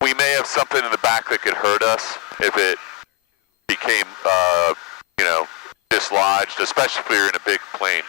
we may have something in the back that could hurt us if it became, you know, dislodged, especially if we were in a big plane.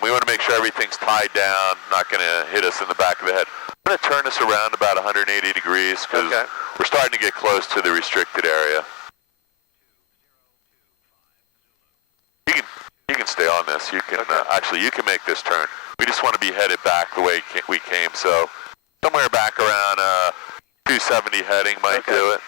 We want to make sure everything's tied down, not going to hit us in the back of the head. I'm going to turn this around about 180 degrees because we're starting to get close to the restricted area. You can stay on this. You can actually you can make this turn. We just want to be headed back the way we came. So somewhere back around 270 heading might do it.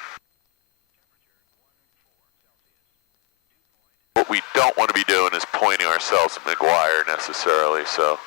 What we don't want to be doing is pointing ourselves at McGuire necessarily. So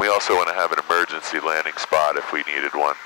we also want to have an emergency landing spot if we needed one.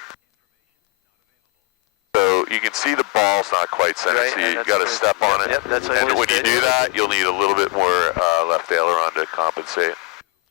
So you can see the ball's not quite centered, so you got to step on it. Yep, that's what and when you do that, you'll need a little bit more left aileron to compensate.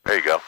There you go.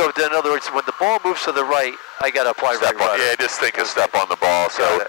So in other words, when the ball moves to the right, I got to apply step right on. Yeah, just think a step on the ball. So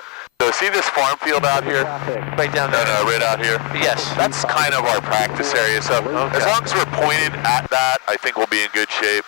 see this farm field out here? Right down there. No, right out here? Yes. That's kind of our practice area. So as long as we're pointed at that, I think we'll be in good shape.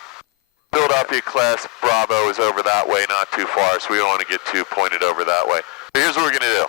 Philadelphia class Bravo is over that way, not too far, so we don't want to get too pointed over that way. So here's what we're going to do.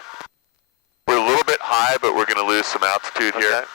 We're a little bit high, but we're going to lose some altitude here.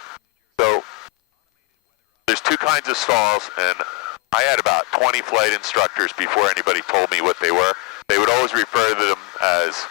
So there's 2 kinds of stalls, and I had about 20 flight instructors before anybody told me what they were. They would always refer to them as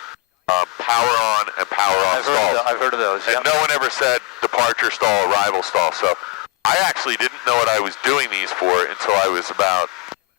power on and power off stalls. I've heard of those. And no one ever said departure stall, arrival stall. So I actually didn't know what I was doing these for until I was about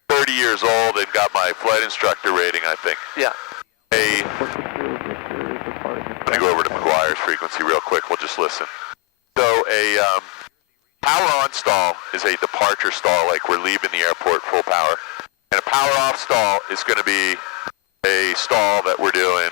30 years old and got my flight instructor rating, I think. Yeah. I'm going to go over to McGuire's frequency real quick. We'll just listen. So a power on stall is a departure stall, like we're leaving the airport full power. And a power off stall is going to be a stall that we're doing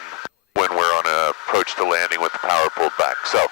when we're on an approach to landing with the power pulled back. So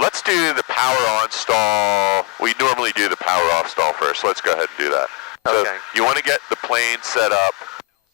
let's do the power on stall. We normally do the power off stall first. Let's go ahead and do that. So you want to get the plane set up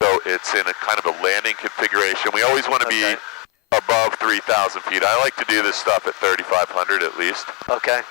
so it's in a kind of a landing configuration. We always want to be above 3,000 feet. I like to do this stuff at 3,500 at least. Okay.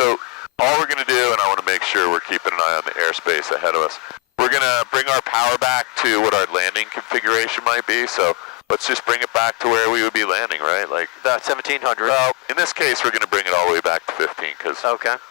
So all we're going to do, and I want to make sure we're keeping an eye on the airspace ahead of us, we're going to bring our power back to what our landing configuration might be. So let's just bring it back to where we would be landing, right? Like 1700. Well, in this case, we're going to bring it all the way back to 15 because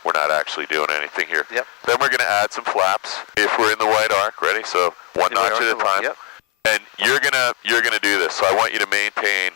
we're not actually doing anything here. Yep. Then we're going to add some flaps if we're in the white arc. Ready? So one notch at a time. Yep. And you're gonna do this. So I want you to maintain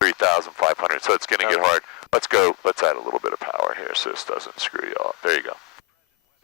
3,500. So it's gonna get hard. Let's go. Let's add a little bit of power here so this doesn't screw you off. There you go.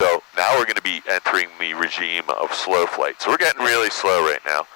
So now we're gonna be entering the regime of slow flight. So we're getting really slow right now.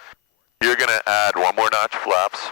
You're gonna add one more notch flaps.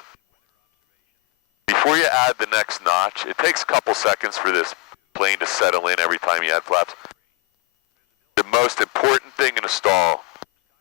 Before you add the next notch, it takes a couple seconds for this plane to settle in every time you add flaps. The most important thing in a stall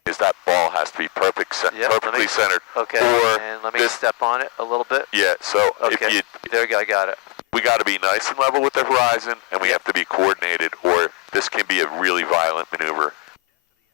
is that ball has to be perfectly centered. Okay, or and let me step on it a little bit. Yeah, so if you... There we go, I got it. We got to be nice and level with the horizon, and we have to be coordinated, or this can be a really violent maneuver.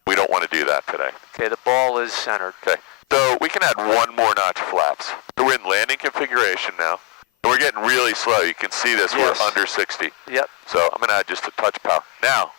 We don't want to do that today. Okay, the ball is centered. Okay, so we can add one more notch flaps. So we're in landing configuration now, and we're getting really slow. You can see this, we're under 60. Yep. So I'm going to add just a touch power. Now,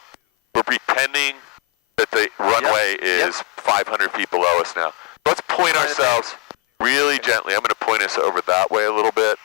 we're pretending that the runway is 500 feet below us now. Let's point ourselves really gently. I'm going to point us over that way a little bit.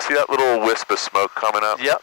See that little wisp of smoke coming up? Yep.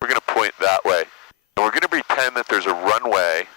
We're going to point that way. And we're going to pretend that there's a runway.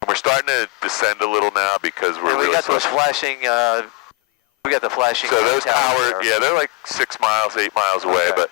And we're starting to descend a little now because we're we got those flashing, we got the flashing. So those towers, they're like 6 miles, 8 miles away. But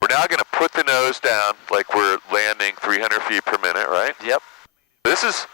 we're now going to put the nose down like we're landing 300 feet per minute, right? Yep. This is,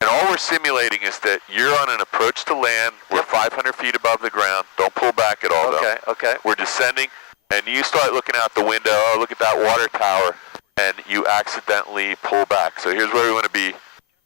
and all we're simulating is that you're on an approach to land. We're 500 feet above the ground. Don't pull back at all, though. Okay. We're descending, and you start looking out the window. Oh, look at that water tower, and you accidentally pull back. So here's where we want to be.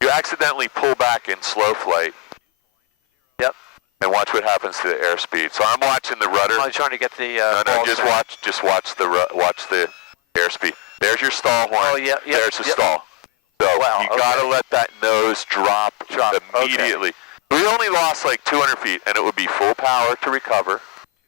You accidentally pull back in slow flight. Yep. And watch what happens to the airspeed. So I'm watching the rudder. I'm trying to get the. No, just watch the airspeed. There's your stall horn. Oh yeah. There's the stall. So you gotta let that nose drop immediately. We only lost like 200 feet, and it would be full power to recover.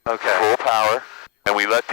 Okay. Full power, and we look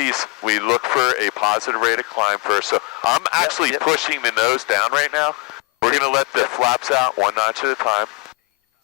for a positive rate of climb first. So I'm actually pushing the nose down right now. We're gonna let the flaps out one notch at a time.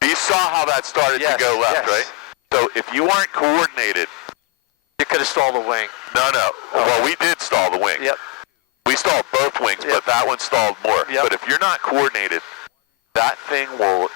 You saw how that started to go left, right? So if you aren't coordinated, you could have stalled the wing. No. Well, we did stall the wing. Yep. We stalled both wings, but that one stalled more. Yep. But if you're not coordinated, that thing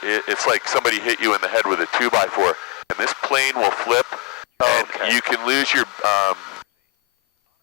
it's like somebody hit you in the head with a 2x4, and this plane will flip, and you can lose your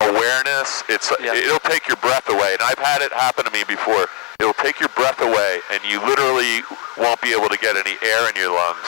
awareness. It'll take your breath away, and I've had it happen to me before. It'll take your breath away, and you literally won't be able to get any air in your lungs.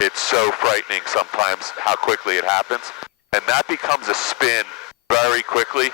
It's so frightening sometimes how quickly it happens, and that becomes a spin very quickly.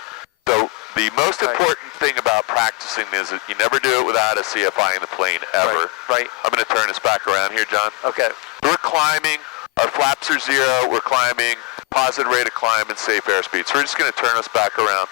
So the most important thing about practicing is that you never do it without a CFI in the plane, ever. Right. I'm going to turn us back around here, John. Okay. We're climbing. Our flaps are 0. We're climbing. Positive rate of climb and safe airspeed. So we're just going to turn us back around.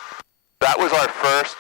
That was our first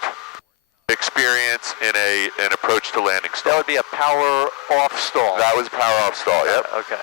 experience in an approach to landing stall. That would be a power off stall. That was a power off stall, yep. Okay.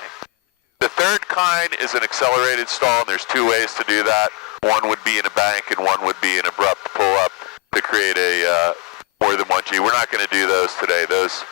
The third kind is an accelerated stall, and there's 2 ways to do that. One would be in a bank, and one would be an abrupt pull-up to create a more than 1G. We're not going to do those today. Those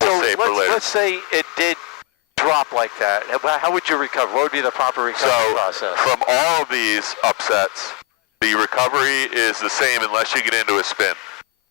we'll save for later. Let's say it did drop like that. How would you recover? What would be the proper recovery process? From all of these upsets, the recovery is the same unless you get into a spin.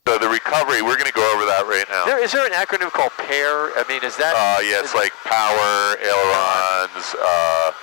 So the recovery, we're going to go over that right now. Is there an acronym called PAIR? I mean, is that... it's like power, ailerons, I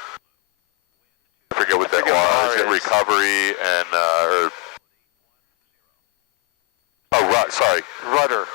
forget what that was. Recovery and,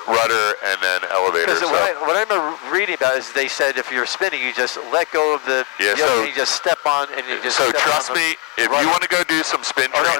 rudder and then elevator. Because what I'm reading about is they said if you're spinning, you just let go of the... you just step on and you just... So trust me, if you want to go do some spin training...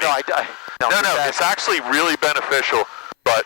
No, it's actually really beneficial, but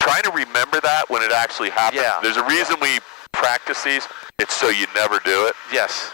trying to remember that when it actually happens. Yeah. There's a reason we practice these. It's so you never do it. Yes.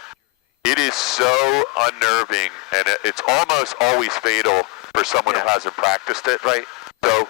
It is so unnerving, and it's almost always fatal for someone who hasn't practiced it. Right. So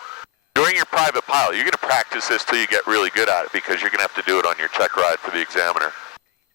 during your private pilot, you're going to practice this till you get really good at it because you're going to have to do it on your check ride for the examiner.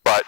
But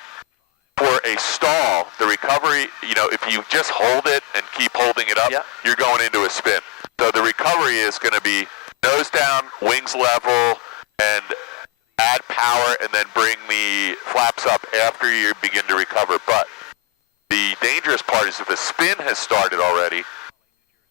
for a stall, the recovery, if you just hold it and keep holding it up, you're going into a spin. So the recovery is going to be nose down, wings level, and add power, and then bring the flaps up after you begin to recover. But the dangerous part is if a spin has started already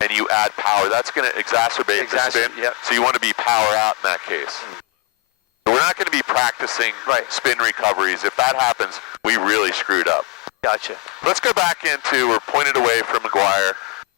and you add power, that's going to exacerbate the spin. Yep. So you want to be power out in that case. We're not going to be practicing spin recoveries. If that happens, we really screwed up. Gotcha. Let's go back into, we're pointed away from McGuire.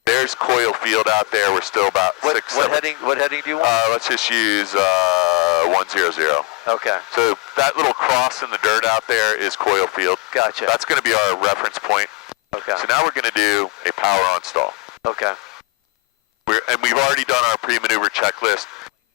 There's Coyle Field out there. We're still about 6-7. What heading do you want? Let's just use 100. Okay. So that little cross in the dirt out there is Coyle Field. Gotcha. That's going to be our reference point. Okay. So now we're going to do a power on stall. Okay. And we've already done our pre-maneuver checklist.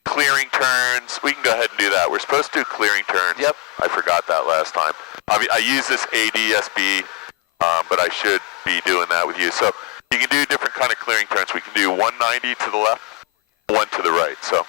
Clearing turns, we can go ahead and do that. We're supposed to do clearing turns. Yep. I forgot that last time. I use this ADSB, but I should be doing that with you. So you can do different kind of clearing turns. We can do 190 to the left, 1 to the right. So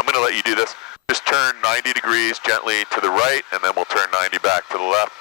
I'm going to let you do this. Just turn 90 degrees gently to the right, and then we'll turn 90 back to the left.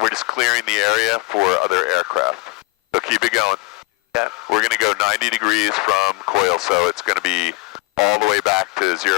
We're just clearing the area for other aircraft. So keep it going. Okay. We're going to go 90 degrees from Coyle, so it's going to be all the way back to 010.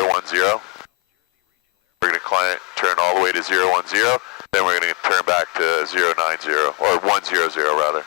We're going to turn all the way to 010, then we're going to turn back to 090, or 100 rather.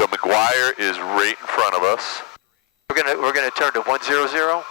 So McGuire is right in front of us. We're gonna turn to 100.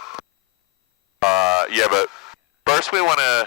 Yeah, but first we want to.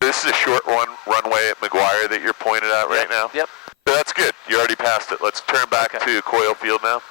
This is a short runway at McGuire that you're pointed at right now. Yep. So that's good. You already passed it. Let's turn back to Coyle Field now.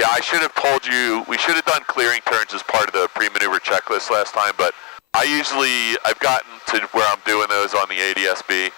Yeah, I should have told you, we should have done clearing turns as part of the pre-maneuver checklist last time, but I've gotten to where I'm doing those on the ADSB,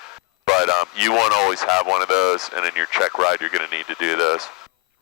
but you won't always have one of those, and in your check ride, you're going to need to do those.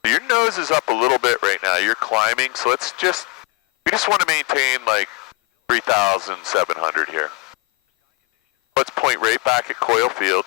Your nose is up a little bit right now. You're climbing, so we just want to maintain like 3,700 here. Let's point right back at Coyle Field.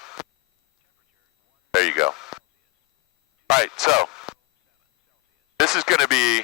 There you go. All right, so this is going to be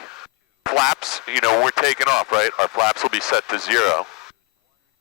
flaps. We're taking off, right? Our flaps will be set to 0.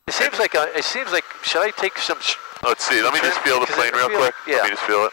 It seems like. Should I take some? Let's see. Let me just feel the plane real quick. Yeah. Let me just feel it.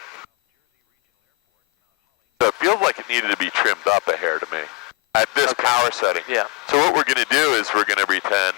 So it feels like it needed to be trimmed up a hair to me at this power setting. Yeah. So what we're going to do is we're going to pretend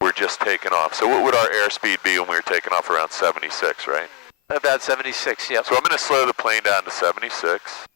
we're just taking off. So what would our airspeed be when we were taking off? Around 76, right? About 76. Yep. So I'm going to slow the plane down to 76.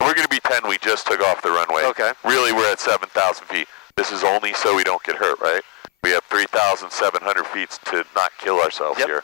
We're going to pretend we just took off the runway. Okay. Really, we're at 7,000 feet. This is only so we don't get hurt, right? We have 3,700 feet to not kill ourselves here.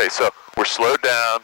Okay, so we're slowed down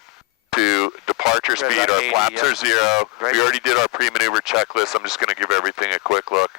to departure speed. Our flaps are 0. Right. We already did our pre-maneuver checklist. I'm just going to give everything a quick look.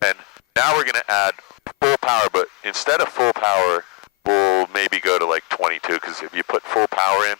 And now we're going to add full power, but instead of full power, we'll maybe go to like 22, because if you put full power in,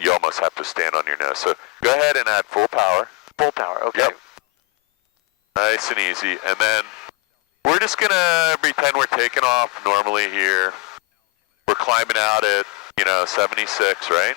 you almost have to stand on your nose. So go ahead and add full power. Full power, okay. Yep. Nice and easy. And then we're just going to pretend we're taking off normally here. We're climbing out at, 76, right?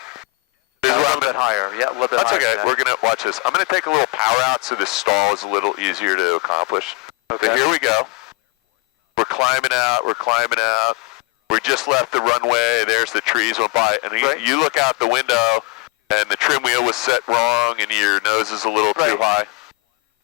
A little bit higher. Yeah, a little bit higher. That's okay. We're going to watch this. I'm going to take a little power out so this stall is a little easier to accomplish. Okay. So here we go. We're climbing out. We're climbing out. We just left the runway. There's the trees went by. And you look out the window, and the trim wheel was set wrong, and your nose is a little too high.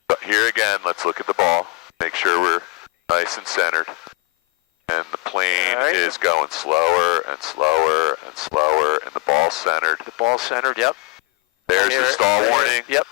But here again, let's look at the ball. Make sure we're nice and centered. And the plane is going slower and slower and slower, and the ball's centered. The ball's centered, yep. There's the stall warning. Yep.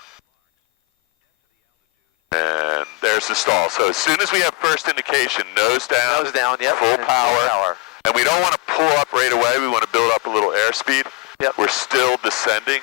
And there's the stall. So as soon as we have first indication, nose down, yep. full power. And we don't want to pull up right away. We want to build up a little airspeed. Yep. We're still descending.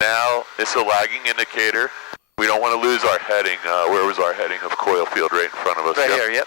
Now it's a lagging indicator. We don't want to lose our heading. Where was our heading of Coyle Field? Right in front of us. Right here, yep.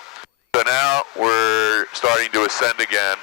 So now we're starting to ascend again.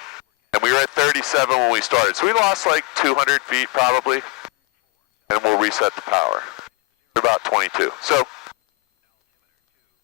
And we were at 37 when we started. So we lost like 200 feet probably. And we'll reset the power. We're about 22. So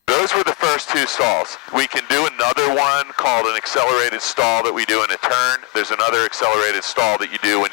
those were the first 2 stalls. We can do another one called an accelerated stall that we do in a turn. There's another accelerated stall that you do when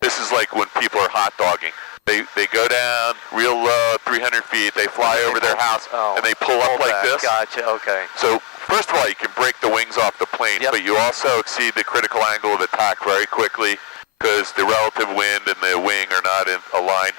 this is like when people are hot dogging. They go down real low, 300 feet, they fly over their house, and they pull up like this. Gotcha, okay. So first of all, you can break the wings off the plane, but you also exceed the critical angle of attack very quickly because the relative wind and the wing are not aligned.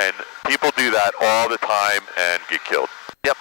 And people do that all the time and get killed. Yep.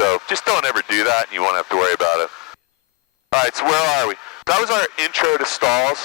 So just don't ever do that and you won't have to worry about it. All right, so where are we? That was our intro to stalls.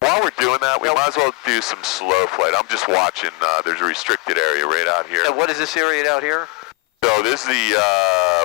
While we're doing that, we might as well do some slow flight. I'm just watching. There's a restricted area right out here. And what is this area out here? So this is the,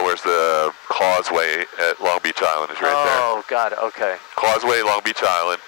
where's the causeway at Long Beach Island is right there. Oh, got it, okay. Causeway, Long Beach Island.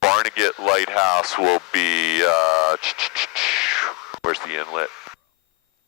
Barnegate Lighthouse will be, where's the inlet?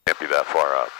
Can't be that far up.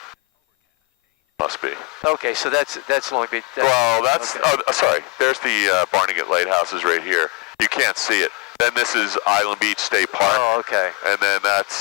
Must be. Okay, so that's Long Beach. Well, that's, okay. Oh, sorry. There's the Barnegate Lighthouse is right here. You can't see it. Then this is Island Beach State Park. Oh, okay. And then that's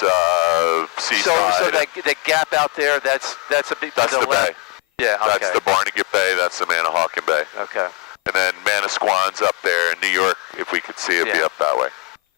Seaside. So that gap out there, that's a big. That's the bay. Yeah, okay. That's the Barnegate Bay. That's the Manahawkin Bay. Okay. And then Manasquan's up there in New York. If we could see it, be up that way.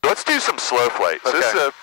So let's do some slow flight. So this is the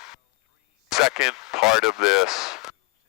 second part of this.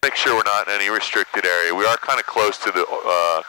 Make sure we're not in any restricted area. We are kind of close to the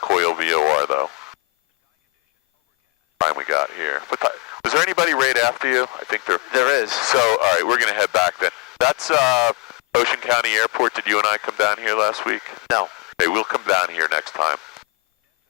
Coyle VOR though. Time we got here. Was there anybody right after you? I think there is. So, all right, we're going to head back then. That's Ocean County Airport. Did you and I come down here last week? No. Okay, we'll come down here next time.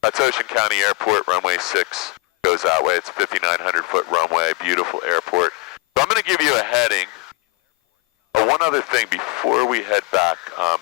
That's Ocean County Airport, runway 6 goes that way. It's a 5,900-foot runway, beautiful airport. So I'm going to give you a heading. One other thing before we head back.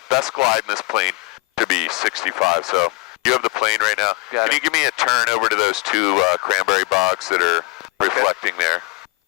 Best glide in this plane to be 65. So you have the plane right now. Can you give me a turn over to those two cranberry bogs that are reflecting there?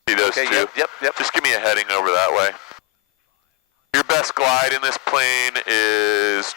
See those two? Yep. Just give me a heading over that way. Your best glide in this plane is...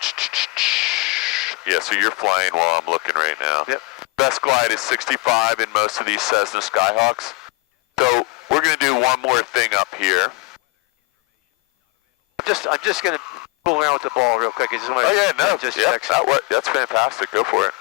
Yeah, so you're flying while I'm looking right now. Yep. Best glide is 65 in most of these Cessna Skyhawks. So we're going to do one more thing up here. I'm just going to fool around with the ball real quick. I just want to check. That's fantastic. Go for it.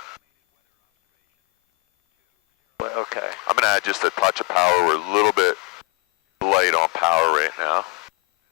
Okay. I'm going to add just a touch of power. We're a little bit light on power right now.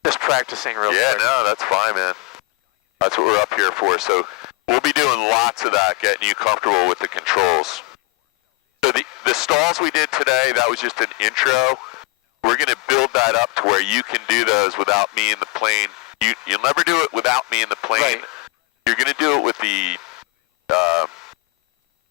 Just practicing real quick. Yeah, no, that's fine, man. That's what we're up here for. So we'll be doing lots of that, getting you comfortable with the controls. So the stalls we did today, that was just an intro. We're going to build that up to where you can do those without me in the plane. You'll never do it without me in the plane. Right. You're going to do it with the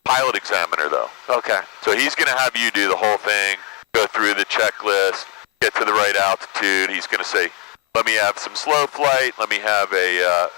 pilot examiner, though. Okay. So he's going to have you do the whole thing, go through the checklist, get to the right altitude. He's going to say, let me have some slow flight. Let me have a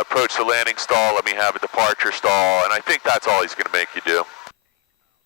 approach to landing stall. Let me have a departure stall. And I think that's all he's going to make you do.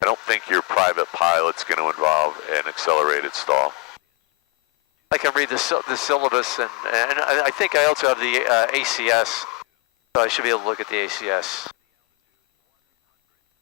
I don't think your private pilot's going to involve an accelerated stall. I can read the syllabus, and I think I also have the ACS, so I should be able to look at the ACS.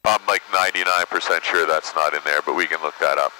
I'm like 99% sure that's not in there, but we can look that up.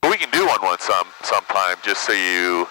But we can do one sometime, just so you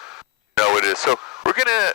know what it is. So we're gonna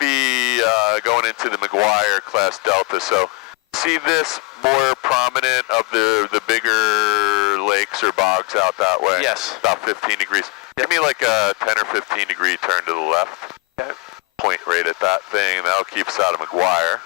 be going into the McGuire class Delta. So see this more prominent of the bigger lakes or bogs out that way? Yes. About 15 degrees. Give me like a 10 or 15 degree turn to the left. Okay. Point right at that thing, and that'll keep us out of McGuire.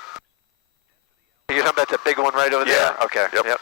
You're talking about the big one right over there? Okay. Yep.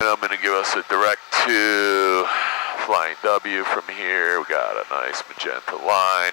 And I'm going to give us a direct to Flying W from here. We got a nice magenta line.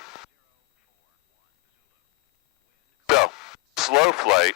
So, slow flight.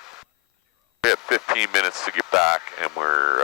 We have 15 minutes to get back, and we're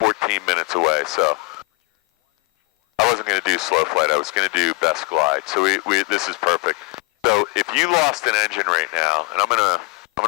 14 minutes away. So, I wasn't going to do slow flight. I was going to do best glide. So this is perfect. So if you lost an engine right now, and I'm gonna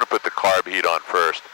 put the carb heat on first,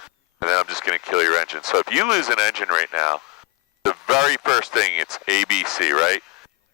and then I'm just gonna kill your engine. So if you lose an engine right now, the very first thing, it's ABC, right?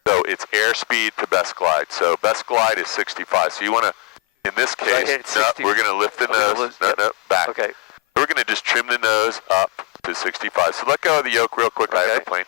So it's airspeed to best glide. So best glide is 65. So you wanna, in this case, we're gonna lift the nose. Back. Okay. We're gonna just trim the nose up to 65. So let go of the yoke real quick. I have the plane.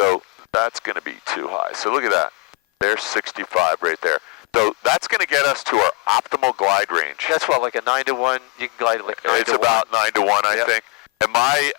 So that's gonna be too high. So look at that. There's 65 right there. So that's going to get us to our optimal glide range. That's what, like a 9 to 1? You can glide like 9 to 1? It's about 9 to 1, I think. And my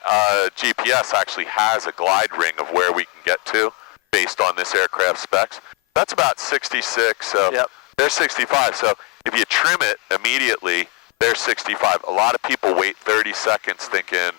GPS actually has a glide ring of where we can get to based on this aircraft specs. That's about 66. So They're 65, so if you trim it immediately, they're 65. A lot of people wait 30 seconds thinking,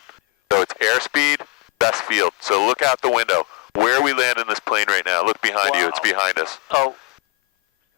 so it's airspeed, best field. So look out the window. Where are we landing this plane right now? Look behind you, it's behind us. Oh,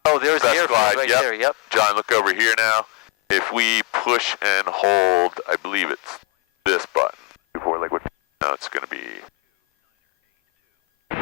there's the Best airfield glide, right yep. there, yep. John, look over here now. If we push and hold, I believe it's this button. Before, like what? No, it's going to be,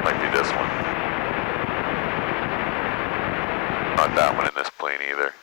might be this one. Not that one in this plane either.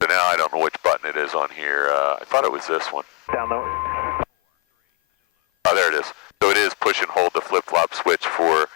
So now I don't know which button it is on here. I thought it was this one. Down low. Oh, there it is. So it is push and hold the flip-flop switch for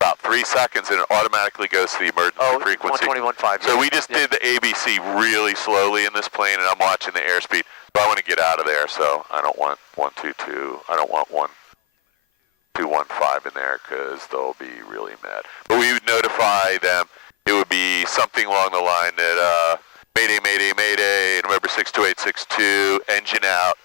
about 3 seconds, and it automatically goes to the emergency frequency. 121.5. So we just did the ABC really slowly in this plane, and I'm watching the airspeed. But I want to get out of there, so I don't want 122. I don't want 1215 in there because they'll be really mad. But we would notify them. It would be something along the line that Mayday, Mayday, Mayday, November 62862, engine out,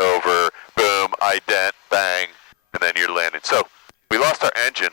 over, boom, ident, bang, and then you're landing. So we lost our engine.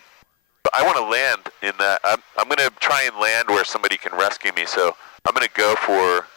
But I want to land in that. I'm going to try and land where somebody can rescue me. So I'm going to go for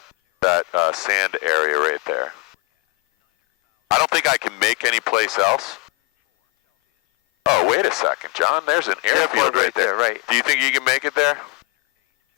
that sand area right there. I don't think I can make any place else. Oh, wait a second, John. There's an airfield right there. Right. Do you think you can make it there?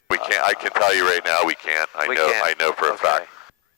We can't. I can tell you right now, we can't. I know for a fact.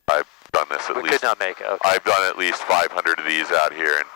I've done this at least. We could not make it. Okay. I've done at least 500 of these out here, and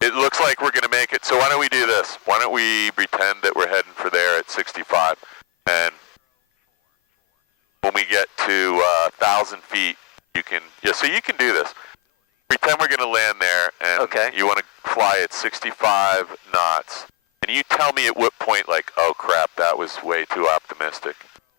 it looks like we're going to make it. So why don't we do this? Why don't we pretend that we're heading for there at 65, and when we get to 1,000 feet, you can. Yeah, so you can do this. Pretend we're going to land there, and you want to fly at 65 knots, and you tell me at what point, like, oh crap, that was way too optimistic.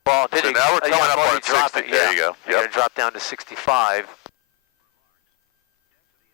Well, so now we're coming up on 60. There you go. You're going to drop down to 65.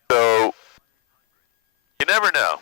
So you never know.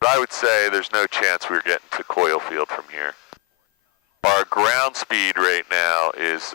But I would say there's no chance we're getting to Coyle Field from here. Our ground speed right now is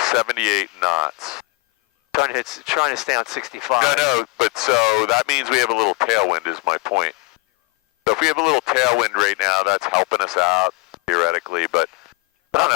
78 knots. Trying to stay on 65. No, but so that means we have a little tailwind is my point. So if we have a little tailwind right now, that's helping us out, theoretically, but I'm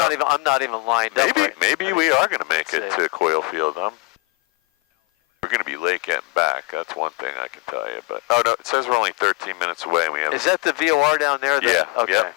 not even lined up. Maybe we are going to make it to Coyle Field. We're going to be late getting back. That's one thing I can tell you. But oh no, it says we're only 13 minutes away. And we have. Is that the VOR down there? Yeah. Okay. Yep.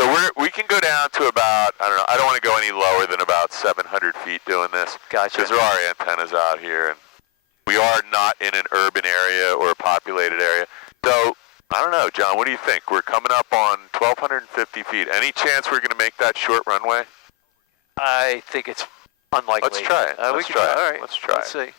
So we can go down to about, I don't know, I don't want to go any lower than about 700 feet doing this. Gotcha. Because there are antennas out here, and we are not in an urban area or a populated area. So I don't know, John, what do you think? We're coming up on 1,250 feet. Any chance we're going to make that short runway? I think it's unlikely. Let's try it. All right. Let's try it. Let's see.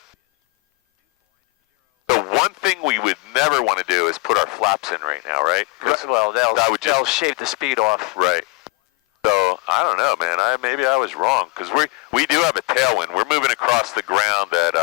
The one thing we would never want to do is put our flaps in right now, right? Well, they'll shave the speed off. Right. So I don't know, man. Maybe I was wrong because we do have a tailwind. We're moving across the ground at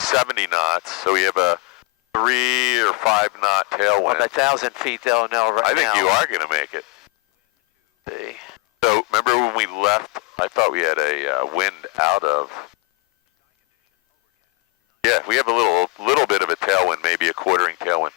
70 knots, so we have a 3 or 5 knot tailwind. On 1,000 feet, they'll know right now. I think you are going to make it. See. So remember when we left? I thought we had a wind out of. Yeah, we have a little bit of a tailwind, maybe a quartering tailwind.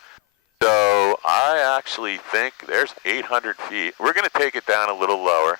So I actually think there's 800 feet. We're going to take it down a little lower.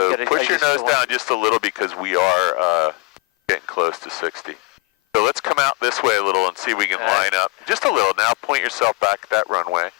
So push your nose down just a little because we are getting close to 60. So let's come out this way a little and see if we can line up. Just a little. Now point yourself back at that runway.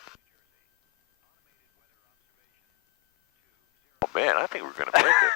Oh man, I think we're going to make it.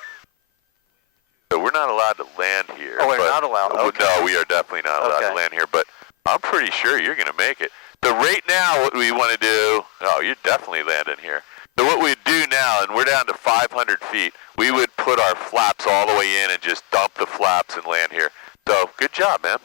So we're not allowed to land here. Oh, we're not allowed? Okay. No, we are definitely not allowed to land here, but I'm pretty sure you're going to make it. So right now what we want to do, oh, you're definitely landing here. So what we'd do now, and we're down to 500 feet, we would put our flaps all the way in and just dump the flaps and land here. So good job, man.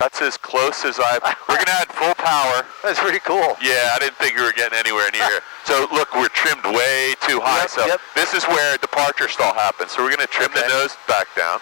That's as close as we're going to add full power. That's pretty cool. Yeah, I didn't think we were getting anywhere near here. So look, we're trimmed way too high. This is where departure stall happens. So we're going to trim the nose back down.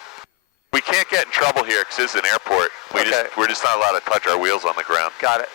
We can't get in trouble here because this is an airport. We're just not allowed to touch our wheels on the ground. Got it.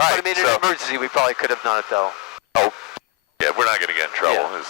All right, but I mean, in an emergency, we probably could have done it, though. Oh, yeah, we're not going to get in trouble. Yeah.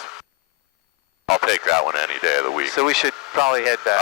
I'll take that one any day of the week. So we should probably head back.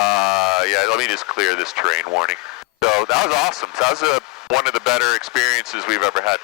Yeah, let me just clear this terrain warning. So that was awesome. That was one of the better experiences we've ever had.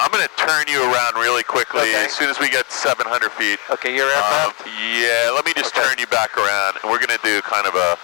I'm going to turn you around really quickly as soon as we get 700 feet. Okay, you're aircraft? Yeah, let me just turn you back around. And we're going to do kind of a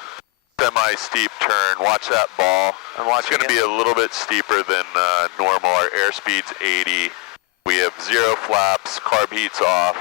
semi-steep turn. Watch that ball. It's going to be a little bit steeper than normal. Our airspeed's 80. We have 0 flaps, carb heat's off.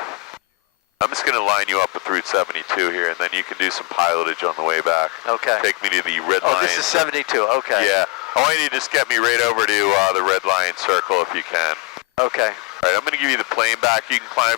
I'm just going to line you up with Route 72 here, and then you can do some pilotage on the way back. Okay. Take me to the Red Lion. Oh, this is 72, okay. Yeah. I want you to just get me right over to the Red Lion Circle if you can. Okay. All right, I'm going to give you the plane back. You can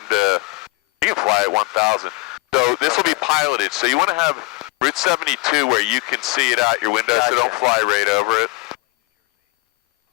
you can fly at 1,000. So this will be piloted. So you want to have Route 72 where you can see it out your window, so don't fly right over it.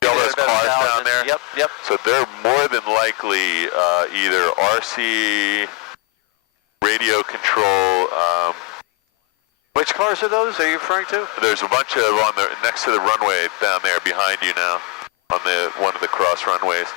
See all those cars down there? Yep. So they're more than likely either RC, radio control. Which cars are those? Are you referring to? There's a bunch of next to the runway down there behind you now, on one of the cross runways.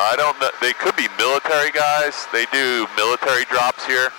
I don't know. They could be military guys. They do military drops here.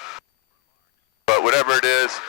But whatever it is,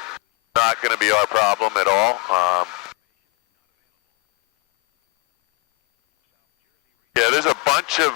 not going to be our problem at all. Yeah, there's a bunch of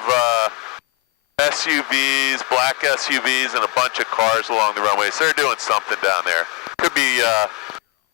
SUVs, black SUVs, and a bunch of cars along the runway. So they're doing something down there. Could be,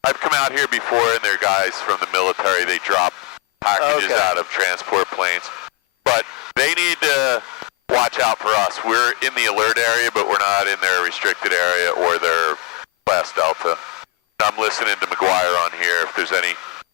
I've come out here before, and they're guys from the military. They drop packages out of transport planes. But they need to watch out for us. We're in the alert area, but we're not in their restricted area or their class Delta. I'm listening to McGuire on here. If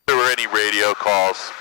there were any radio calls,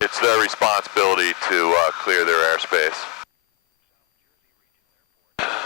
it's their responsibility to clear their airspace.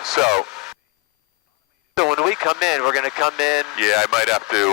So when we come in, we're going to come in. Yeah, I might have to.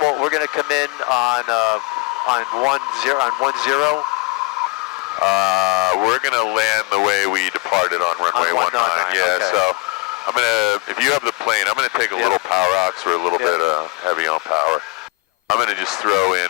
Well, we're going to come in on 10. We're going to land the way we departed on runway 19. Yeah, okay. So I'm going to, if you have the plane, I'm going to take a little power ox or a little bit heavy on power. I'm going to just throw in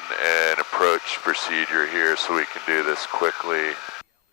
an approach procedure here so we can do this quickly.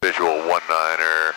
Visual 19er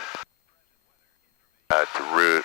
to route.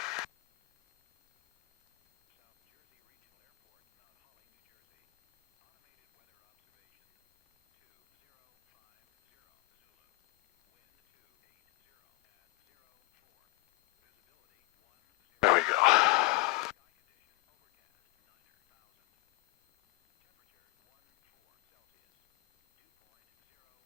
There we go.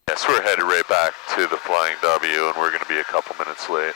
Yes, we're headed right back to the Flying W, and we're going to be a couple minutes late.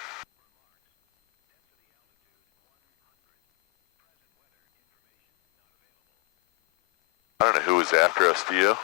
I don't know who was after us, do you?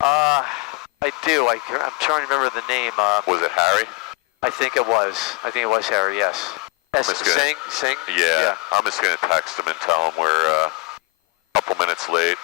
I do. I'm trying to remember the name. Was it Harry? I think it was. Harry, yes. Singh? Yeah. I'm just going to text him and tell him we're a couple minutes late.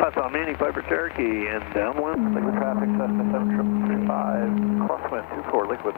That's on Manning, Viper Cherokee, and downwind, liquid traffic, Cessna 735, crosswind 24, liquid.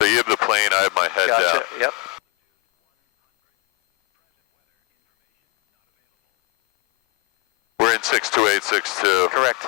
So you have the plane, I have my head down. Yep. We're in 62862. Correct.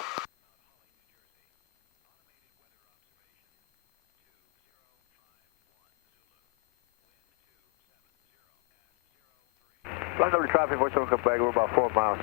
Flight W traffic, voice over Quebec, we're about 4 miles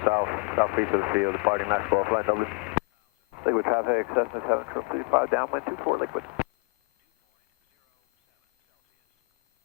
southeast of the field, departing Maxwell, Flight W. Liquid traffic, Cessna 735, downwind 24, liquid.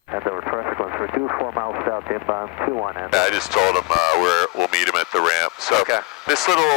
And over traffic on 4 miles south, inbound 21. I just told him we'll meet him at the ramp. So this little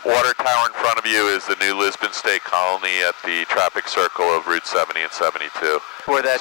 water tower in front of you is the new Lisbon State Colony at the traffic circle of Route 70 and 72. Where that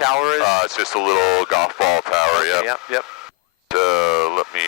tower is? It's just a little golf ball tower, Yep. So let me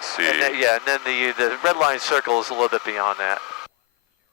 see. And then the red line circle is a little bit beyond that.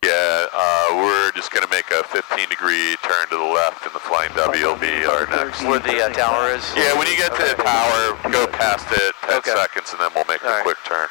Yeah, we're just going to make a 15-degree turn to the left, and the Flying W will be our next. Where the tower is? Yeah, when you get to the tower, go past it 10 seconds, and then we'll make a quick turn.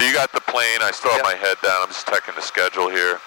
So you got the plane. I still have my head down. I'm just checking the schedule here.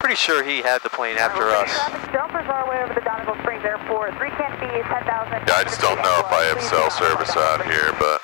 Pretty sure he had the plane after us. Jumpers our way over the Donegal Springs Airport. 3 can't be 10,000. Yeah, I just don't know if I have cell service out here, but.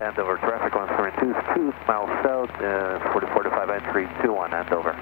Andover traffic on 2 miles south, 4045 entry 21 Andover.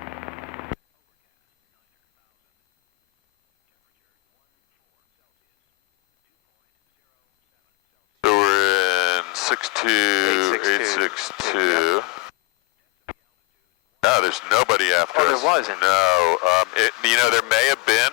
So we're 862, 862. No, there's nobody after us. Oh, there wasn't? No. You know, there may have been,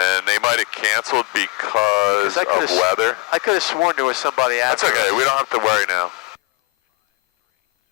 and they might have canceled because of weather. I could have sworn there was somebody after That's okay. us. We don't have to worry now.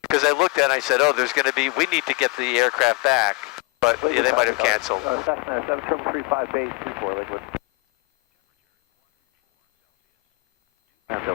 Because I looked at it and I said, oh, there's going to be, we need to get the aircraft back. But yeah, they might have canceled. Cessna 735 base 24 liquid.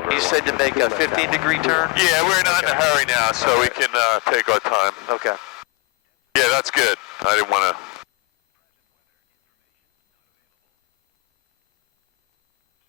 You said to make a 15-degree turn? Yeah, we're not in a hurry now, so we can take our time. Okay. Yeah, that's good. I didn't want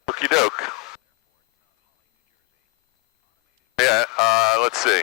to... Okie doke. Yeah, let's see.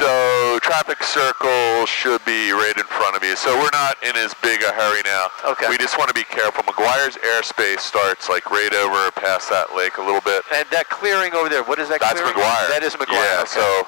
So, traffic circle should be right in front of you. So we're not in as big a hurry now. Okay. We just want to be careful. McGuire's airspace starts like right over past that lake a little bit. And that clearing over there, what is that clearing? That's McGuire. That is McGuire. Yeah, okay. so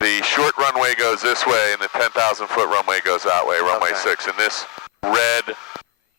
the short runway goes this way and the 10,000-foot runway goes that way, runway 6. And this red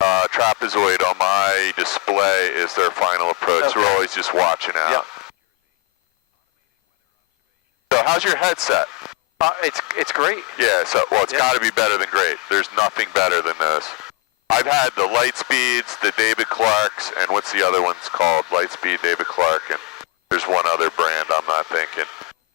trapezoid on my display is their final approach. Okay. So we're always just watching out. Yep. So how's your headset? It's great. Yeah, so, well, it's got to be better than great. There's nothing better than those. I've had the Lightspeeds, the David Clarks, and what's the other one's called? Lightspeed, David Clark, and there's one other brand I'm not thinking.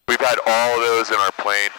We've had all of those in our plane.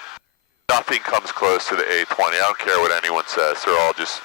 Nothing comes close to the A20. I don't care what anyone says. They're all just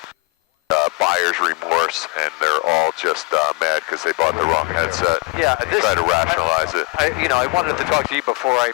buyer's remorse, and they're all just mad because they bought the wrong headset. Yeah, Try to rationalize it. I wanted to talk to you before I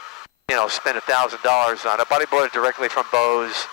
spent $1,000 on it, but I bought it directly from Bose,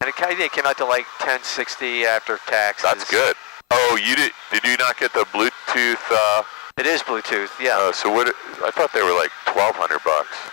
and it came out to like $1060 after taxes. That's good. Oh, did you not get the Bluetooth? It is Bluetooth, yeah. Oh, so what? I thought they were like $1,200.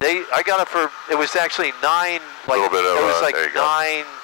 I got it for, it was actually $9, like, little bit of, it was like there you go.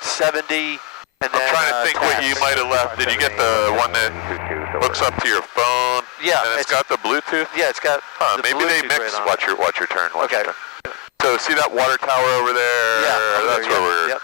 $970, and then I'm trying to think what you might have left. Did you get the one that hooks up to your phone? Yeah. And it's got the Bluetooth? Yeah, it's got the maybe Bluetooth they mix. right on Watch your turn. Okay. So see that water tower over there? Yeah, that's where we're... Yep.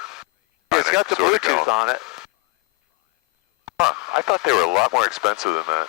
Yeah, it's got the Bluetooth on it. Huh, I thought they were a lot more expensive than that.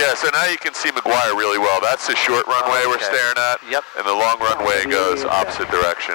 Yeah, so now you can see McGuire really well. That's the short runway we're staring at. Yep. And the long runway goes opposite direction.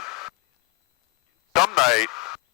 Some night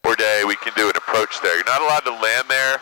or day we can do an approach there. You're not allowed to land there.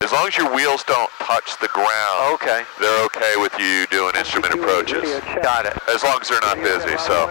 As long as your wheels don't touch the ground, Okay. they're okay with you doing instrument approaches. Got it. As long as they're not busy, so.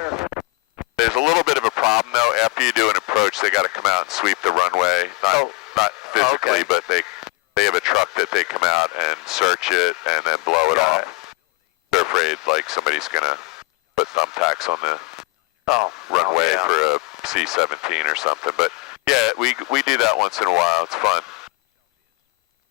There's a little bit of a problem though. After you do an approach, they got to come out and sweep the runway. Not physically, but they have a truck that they come out and search it and then blow it off. They're afraid like somebody's gonna put thumbtacks on the runway for a C-17 or something. But yeah, we do that once in a while. It's fun.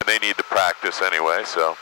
And they need the practice anyway, so.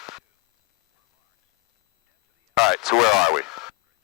All right, so where are we?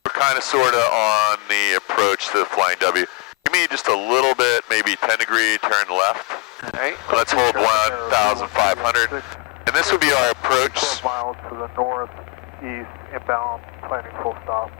We're kind of sort of on the approach to the Flying W. Give me just a little bit, maybe 10-degree turn left. All right. Let's hold 1,500. And this would be our approach. 12 miles to the northeast, inbound, planning full stop,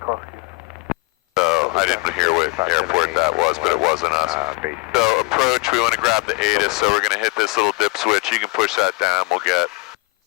cross keys. So I didn't hear what airport that was, but it wasn't us. So approach, we want to grab the ATIS, so we're going to hit this little dip switch. You can push that down, we'll get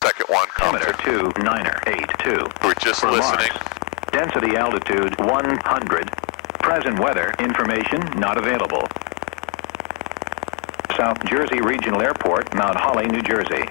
second one coming. Altimeter 2982. We're just listening. Density altitude 100. Present weather information not available. South Jersey Regional Airport, Mount Holly, New Jersey.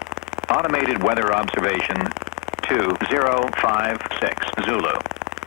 Automated weather observation 2056 Zulu.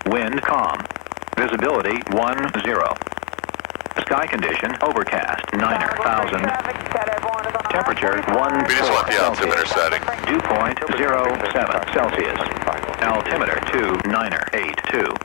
Wind calm. Visibility 10. Sky condition overcast 9,000. Temperature 1. We just want the altimeter setting. Dew point 07 Celsius. Altimeter 2982.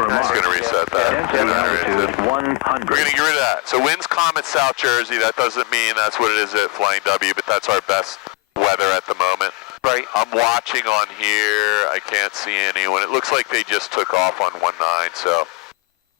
It's going to reset that. Density altitude 100. We're going to get rid of that. So winds calm at South Jersey. That doesn't mean that's what it is at Flying W, but that's our best weather at the moment. Right. I'm watching on here. I can't see anyone. It looks like they just took off on 19, so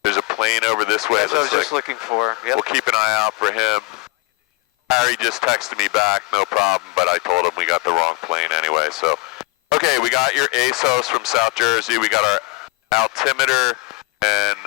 there's a plane over this way. That's what I was just looking for. Yep. We'll keep an eye out for him. Harry just texted me back, no problem, but I told him we got the wrong plane anyway, so. Okay, we got your ASOS from South Jersey. We got our altimeter, and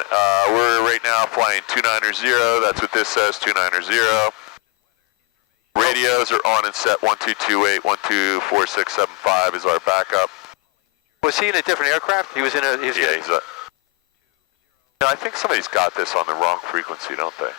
we're right now flying 290. That's what this says, 290. Radios are on and set 1228, 124675 is our backup. Was he in a different aircraft? He was in a... Yeah, he's a... No, I think somebody's got this on the wrong frequency, don't they?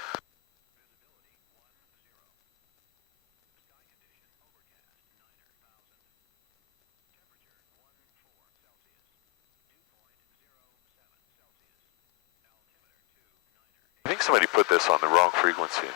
I think somebody put this on the wrong frequency.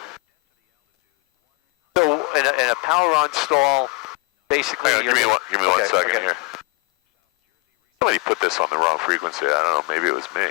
So, in a power on stall, basically... Hang on, give me one second here. Somebody put this on the wrong frequency. I don't know, maybe it was me.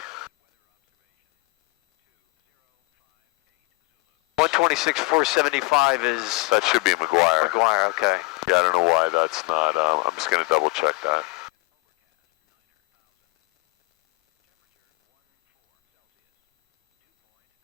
126.475 is... That should be McGuire. McGuire, okay. Yeah, I don't know why that's not, I'm just going to double check that.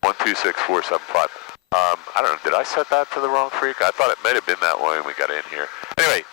One 26475. I don't know, did I set that to the wrong freak? I thought it might have been that way when we got in here. Anyway,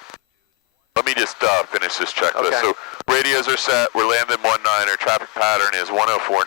let me just finish this checklist. Okay. So radios are set, we're landing 19er, traffic pattern is 1049.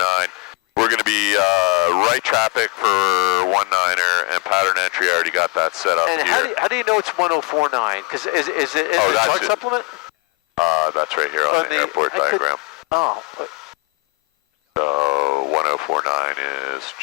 We're going to be right traffic for 19er and pattern entry, I already got that set up and here. how do you know it's 1049? Because is it in the chart supplement? That's right here on the airport diagram. Oh. So 1049 is...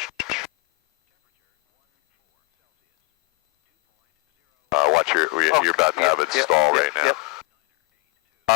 watch you're about to have it stall right now.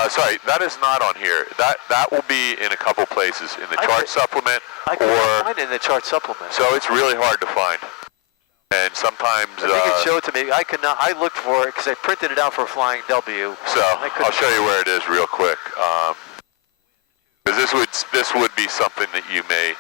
Sorry, that is not on here. That will be in a couple places in the chart supplement. I can't find it in the chart supplement. So it's really hard to find. And sometimes... If you can show it to me, I could not. I looked for it because I printed it out for Flying W. So I'll show you where it is real quick. Because this would be something that you may...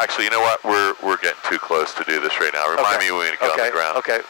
Actually, you know what? We're getting too close to do this right now. Remind me when we get on the ground. Okay.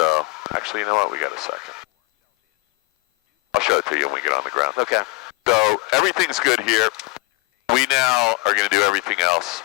So, actually, you know what? We got a second. I'll show it to you when we get on the ground. Okay. So, everything's good here. We now are going to do everything else.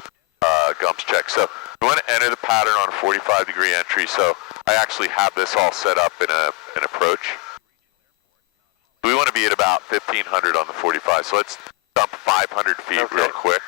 Gumps check. So, we want to enter the pattern on a 45-degree entry. So, I actually have this all set up in an approach. We want to be at about 1,500 on the 45. So, let's dump 500 feet real quick.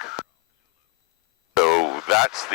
So, that's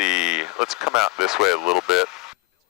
let's come out this way a little bit.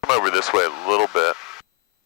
Come over this way a little bit.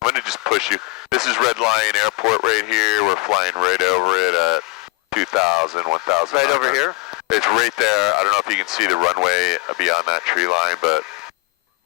I'm going to just push you. This is Red Lion Airport right here. We're flying right over it at 2,000, 1,000. Right over here? It's right there. I don't know if you can see the runway beyond that tree line, but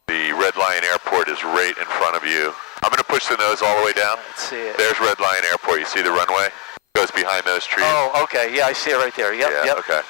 the Red Lion Airport is right in front of you. I'm going to push the nose all the way down. Let's see it. There's Red Lion Airport. You see the runway? It goes behind those trees. Oh, okay. Yeah, I see it right there. Yep. Okay.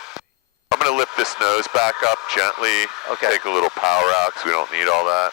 I'm going to lift this nose back up gently. Okay. Take a little power out because we don't need all that.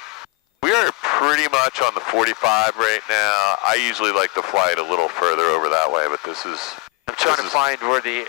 We are pretty much on the 45 right now. I usually like to fly it a little further over that way, but this is... I'm trying to find where the...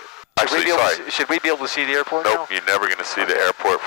Should we be able to see the airport now? Nope, now? you're never going to see the airport.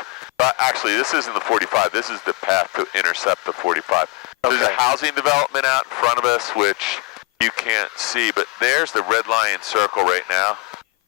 Actually, this isn't the 45. This is the path to intercept the 45. There's a housing development out in front of us, which you can't see, but there's the Red Lion Circle right now.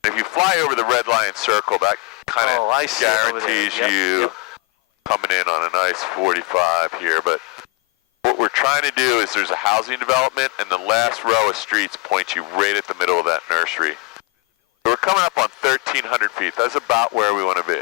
If you fly over the Red Lion Circle, that kind of guarantees you coming in on a nice 45 here. But what we're trying to do is there's a housing development, and the last row of streets points you right at the middle of that nursery. So we're coming up on 1,300 feet. That's about where we want to be.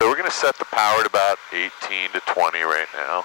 So we're going to set the power at about 18 to 20 right now.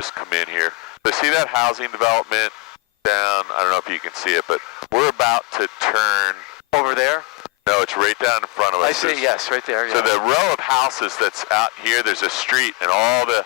Just come in here. So see that housing development down? I don't know if you can see it, but we're about to turn... Over there? No, it's right down in front of us. I see, yes, right there. Yeah. So the row of houses that's out here, there's a street and all the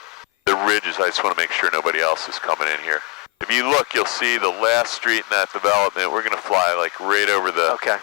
ridges. I just want to make sure nobody else is coming in here. If you look, you'll see the last street in that development. We're going to fly like right over the... Okay.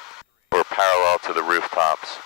Or parallel to the rooftops.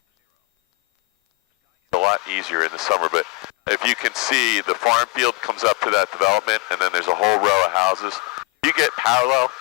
It's a lot easier in the summer, but if you can see, the farm field comes up to that development, and then there's a whole row of houses. You get parallel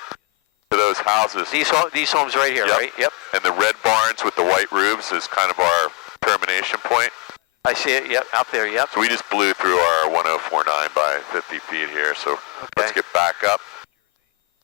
to those houses. These homes right here, right? Yep. And the red barns with the white roofs is kind of our termination point. I see it, yep, out there, yep. So we just blew through our 1049 by 50 feet here, so let's get back up.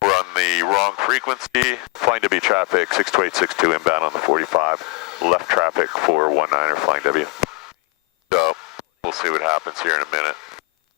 We're on the wrong frequency. Flying W traffic, 62862 inbound on the 45. Left traffic for 19er Flying W. So we'll see what happens here in a minute.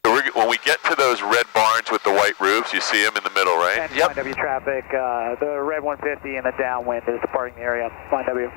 So when we get to those red barns with the white roofs, you see them in the middle, right? Yep. Flying W traffic, the red 150 and the downwind is departing the area. Flying W.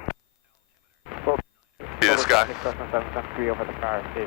See this guy?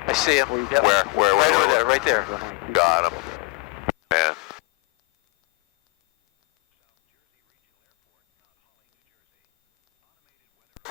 I see him. Yep. Where? Right over there, right there. Got him. Man.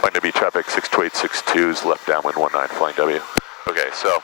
Flying W traffic 62862 is left downwind 19 flying W. Okay, so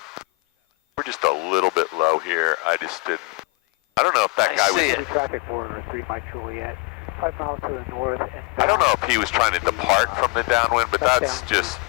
we're just a little bit low here. I don't know if that guy was... Traffic for 3 Mike Juliet, 5 miles to the north. And I don't know if he was trying to depart from the downwind, but that's just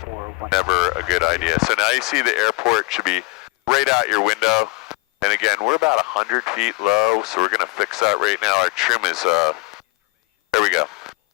never a good idea. So now you see the airport should be right out your window. And again, we're about 100 feet low, so we're going to fix that right now. Our trim is, there we go.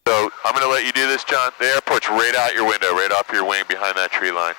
So I'm going to let you do this, John. The airport's right out your window, right off your wing behind that tree line.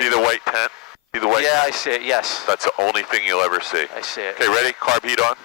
See the white tent? See the white tent? I see it, yes. That's the only thing you'll ever see. I see it. Okay, ready? Carb heat on.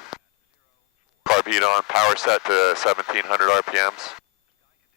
Carb heat on. Power set to 1700 RPMs.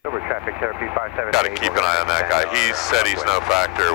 Over traffic, therapy 578. Got to keep an eye on that guy. He said he's no factor.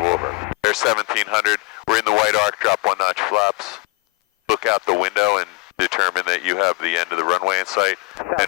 There's 1700. We're in the white arc. Drop 1 notch flaps. Look out the window and determine that you have the end of the runway in sight. And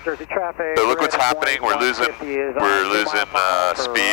so look what's happening. We're losing speed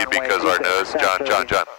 because our nose, John,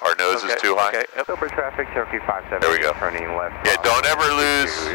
our nose is too high. Over traffic, Turkey 578. There we go. Turning left. Yeah, don't ever lose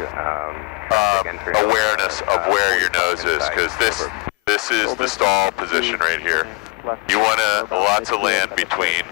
awareness of where your nose is, because this is the stall position right here. You want lots of land between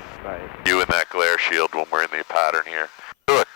you and that glare shield when we're in the pattern here. Look,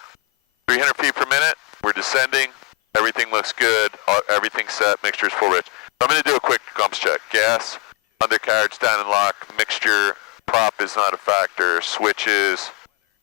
300 feet per minute. We're descending. Everything looks good. Everything's set. Mixture's full rich. So I'm going to do a quick gumps check. Gas, undercarriage down and lock. Mixture, prop is not a factor. Switches,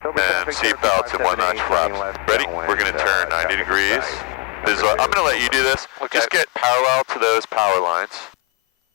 and seat belts and 1 notch flaps. Ready? We're going to turn 90 degrees. I'm going to let you do this. Okay. Just get parallel to those power lines.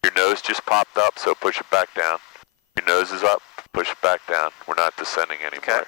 Your nose just popped up, so push it back down. Your nose is up, push it back down. We're not descending anymore. Okay.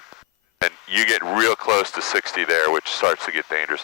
And you get real close to 60 there, which starts to get dangerous.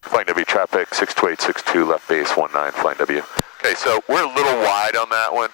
Flying W traffic 62862 left base 19 flying W. Okay, so we're a little wide on that one.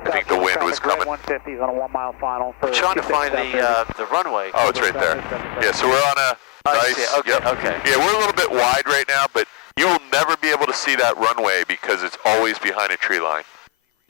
I think the wind was coming. 150 is on a 1 mile final. I'm trying to find the runway. Oh, it's right there. Yeah, so we're on a nice. Okay, okay. Yeah, we're a little bit wide right now, but you will never be able to see that runway because it's always behind a tree line.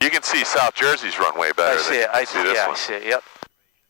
You can see South Jersey's runway better. I see it. I see it. Yep.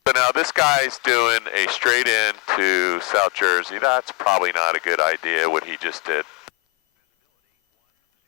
So now this guy's doing a straight in to South Jersey. That's probably not a good idea, what he just did.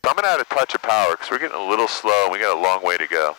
So I'm going to add a touch of power because we're getting a little slow and we got a long way to go.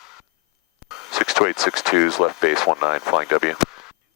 62862's left base 19 flying W.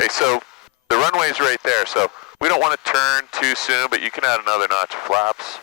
Okay, so the runway's right there, so we don't want to turn too soon, but you can add another notch of flaps.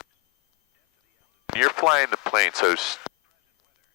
You're flying the plane, so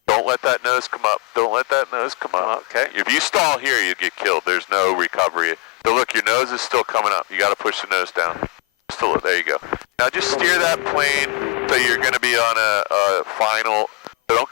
don't let that nose come up. Don't let that nose come up. Okay. If you stall here, you get killed. There's no recovery. So look, your nose is still coming up. You got to push the nose down. Still, there you go. Now just steer that plane so you're going to be on a final. Don't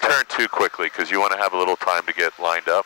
turn too quickly because you want to have a little time to get lined up.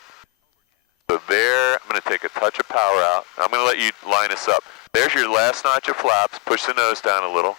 So there, I'm going to take a touch of power out. I'm going to let you line us up. There's your last notch of flaps. Push the nose down a little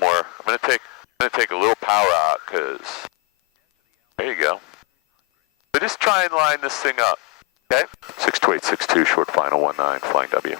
more. I'm going to take a little power out because there you go. So just try and line this thing up. Okay? 62862 short final 19 flying W.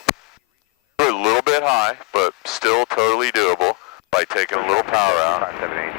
We're a little bit high, but still totally doable by taking a little power out.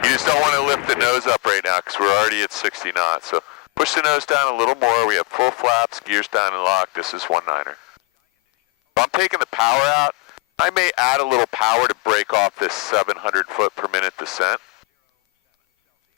You just don't want to lift the nose up right now because we're already at 60 knots. So push the nose down a little more. We have full flaps, gears down and locked. This is 19er. If I'm taking the power out, I may add a little power to break off this 700 foot per minute descent.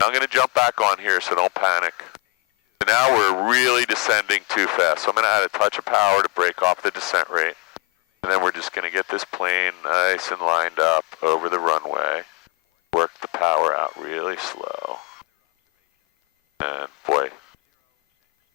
I'm going to jump back on here, so don't panic. So now we're really descending too fast. So I'm going to add a touch of power to break off the descent rate. And then we're just going to get this plane nice and lined up over the runway. Work the power out really slow. And boy,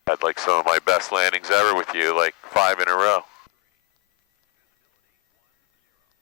had like some of my best landings ever with you, like 5 in a row.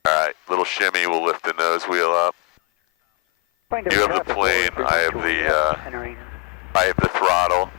Alright, little shimmy, we'll lift the nose wheel up. You have the plane, I have the throttle.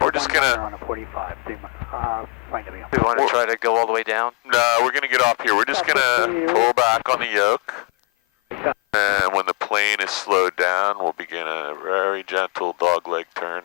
We're just gonna... We want to try to go all the way down? No, we're gonna get off here. We're just gonna pull back on the yoke. And when the plane is slowed down, we'll begin a very gentle dogleg turn.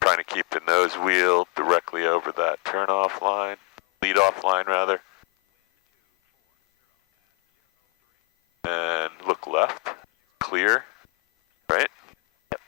Trying to keep the nose wheel directly over that turn-off line, lead-off line rather. And look left, clear, right? Yep.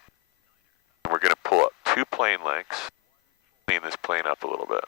And we're going to pull up 2 plane lengths, clean this plane up a little bit.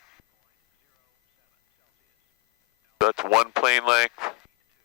So that's 1 plane length,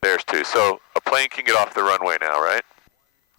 there's 2. So a plane can get off the runway now, right?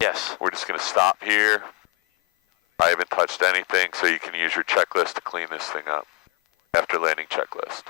Yes. We're just going to stop here, I haven't touched anything, so you can use your checklist to clean this thing up. After landing checklist.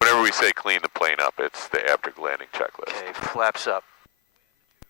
Whenever we say clean the plane up, it's the after landing checklist. Okay, flaps up.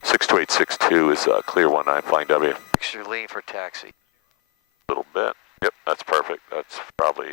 62862 is clear 19 flying W. Extra lean for taxi. A little bit. Yep, that's perfect. That's probably...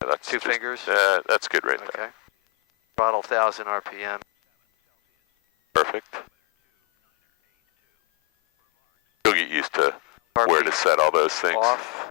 that's Two fingers? That's good right Okay. there. Throttle 1,000 RPM. Perfect. You'll get used to Carb where heat to set all those things. Off.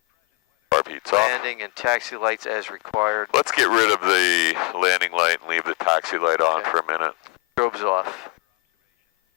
Carb heat's off. Landing and taxi lights as required. Let's get rid of the landing light and leave the taxi light on for a minute. Strobes off.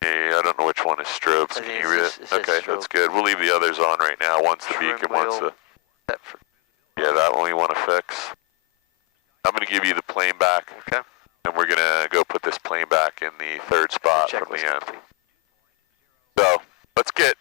Yeah, I don't know which one is strobes. Can you read it? Okay, that's good. We'll leave the others on right now. One's the beacon, one's the... Yeah, that one we want to fix. I'm going to give you the plane back. Okay. And we're going to go put this plane back in the third spot from the end. So, let's get...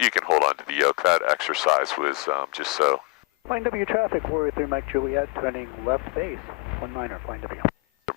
You can hold on to the yoke. That exercise was just so... Flying W traffic, Warrior 3 Mike Juliet, turning left base, 19er, Flying W.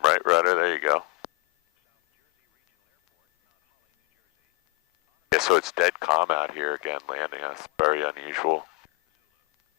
Right rudder, there you go. Yeah, so it's dead calm out here again, landing. That's very unusual.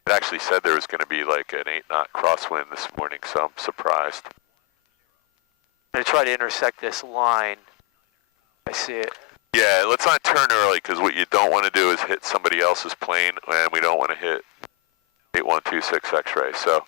It actually said there was going to be like an 8-knot crosswind this morning, so I'm surprised. I'm going to try to intersect this line. I see it. Yeah, let's not turn early, because what you don't want to do is hit somebody else's plane, and we don't want to hit 8126 X-ray. So,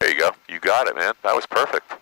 there you go. You got it, man. That was perfect.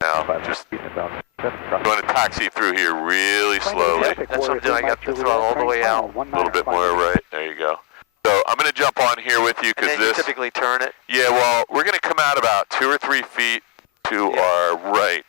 Now, just you want to taxi through here really slowly. That's what I'm doing. I got the throttle all the way out. A little bit more right. There you go. So I'm going to jump on here with you because this... you typically turn it? Yeah, well, we're going to come out about 2 or 3 feet to our right,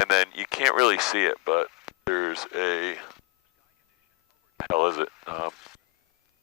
and then you can't really see it, but there's a... What the hell is it?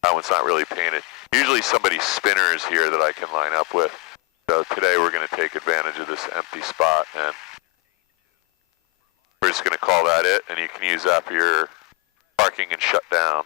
That one's not really painted. Usually somebody's spinner is here that I can line up with. So today we're going to take advantage of this empty spot, and we're just going to call that it, and you can use that for your parking and shut down.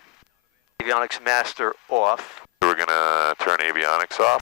Avionics master off. So we're going to turn avionics off.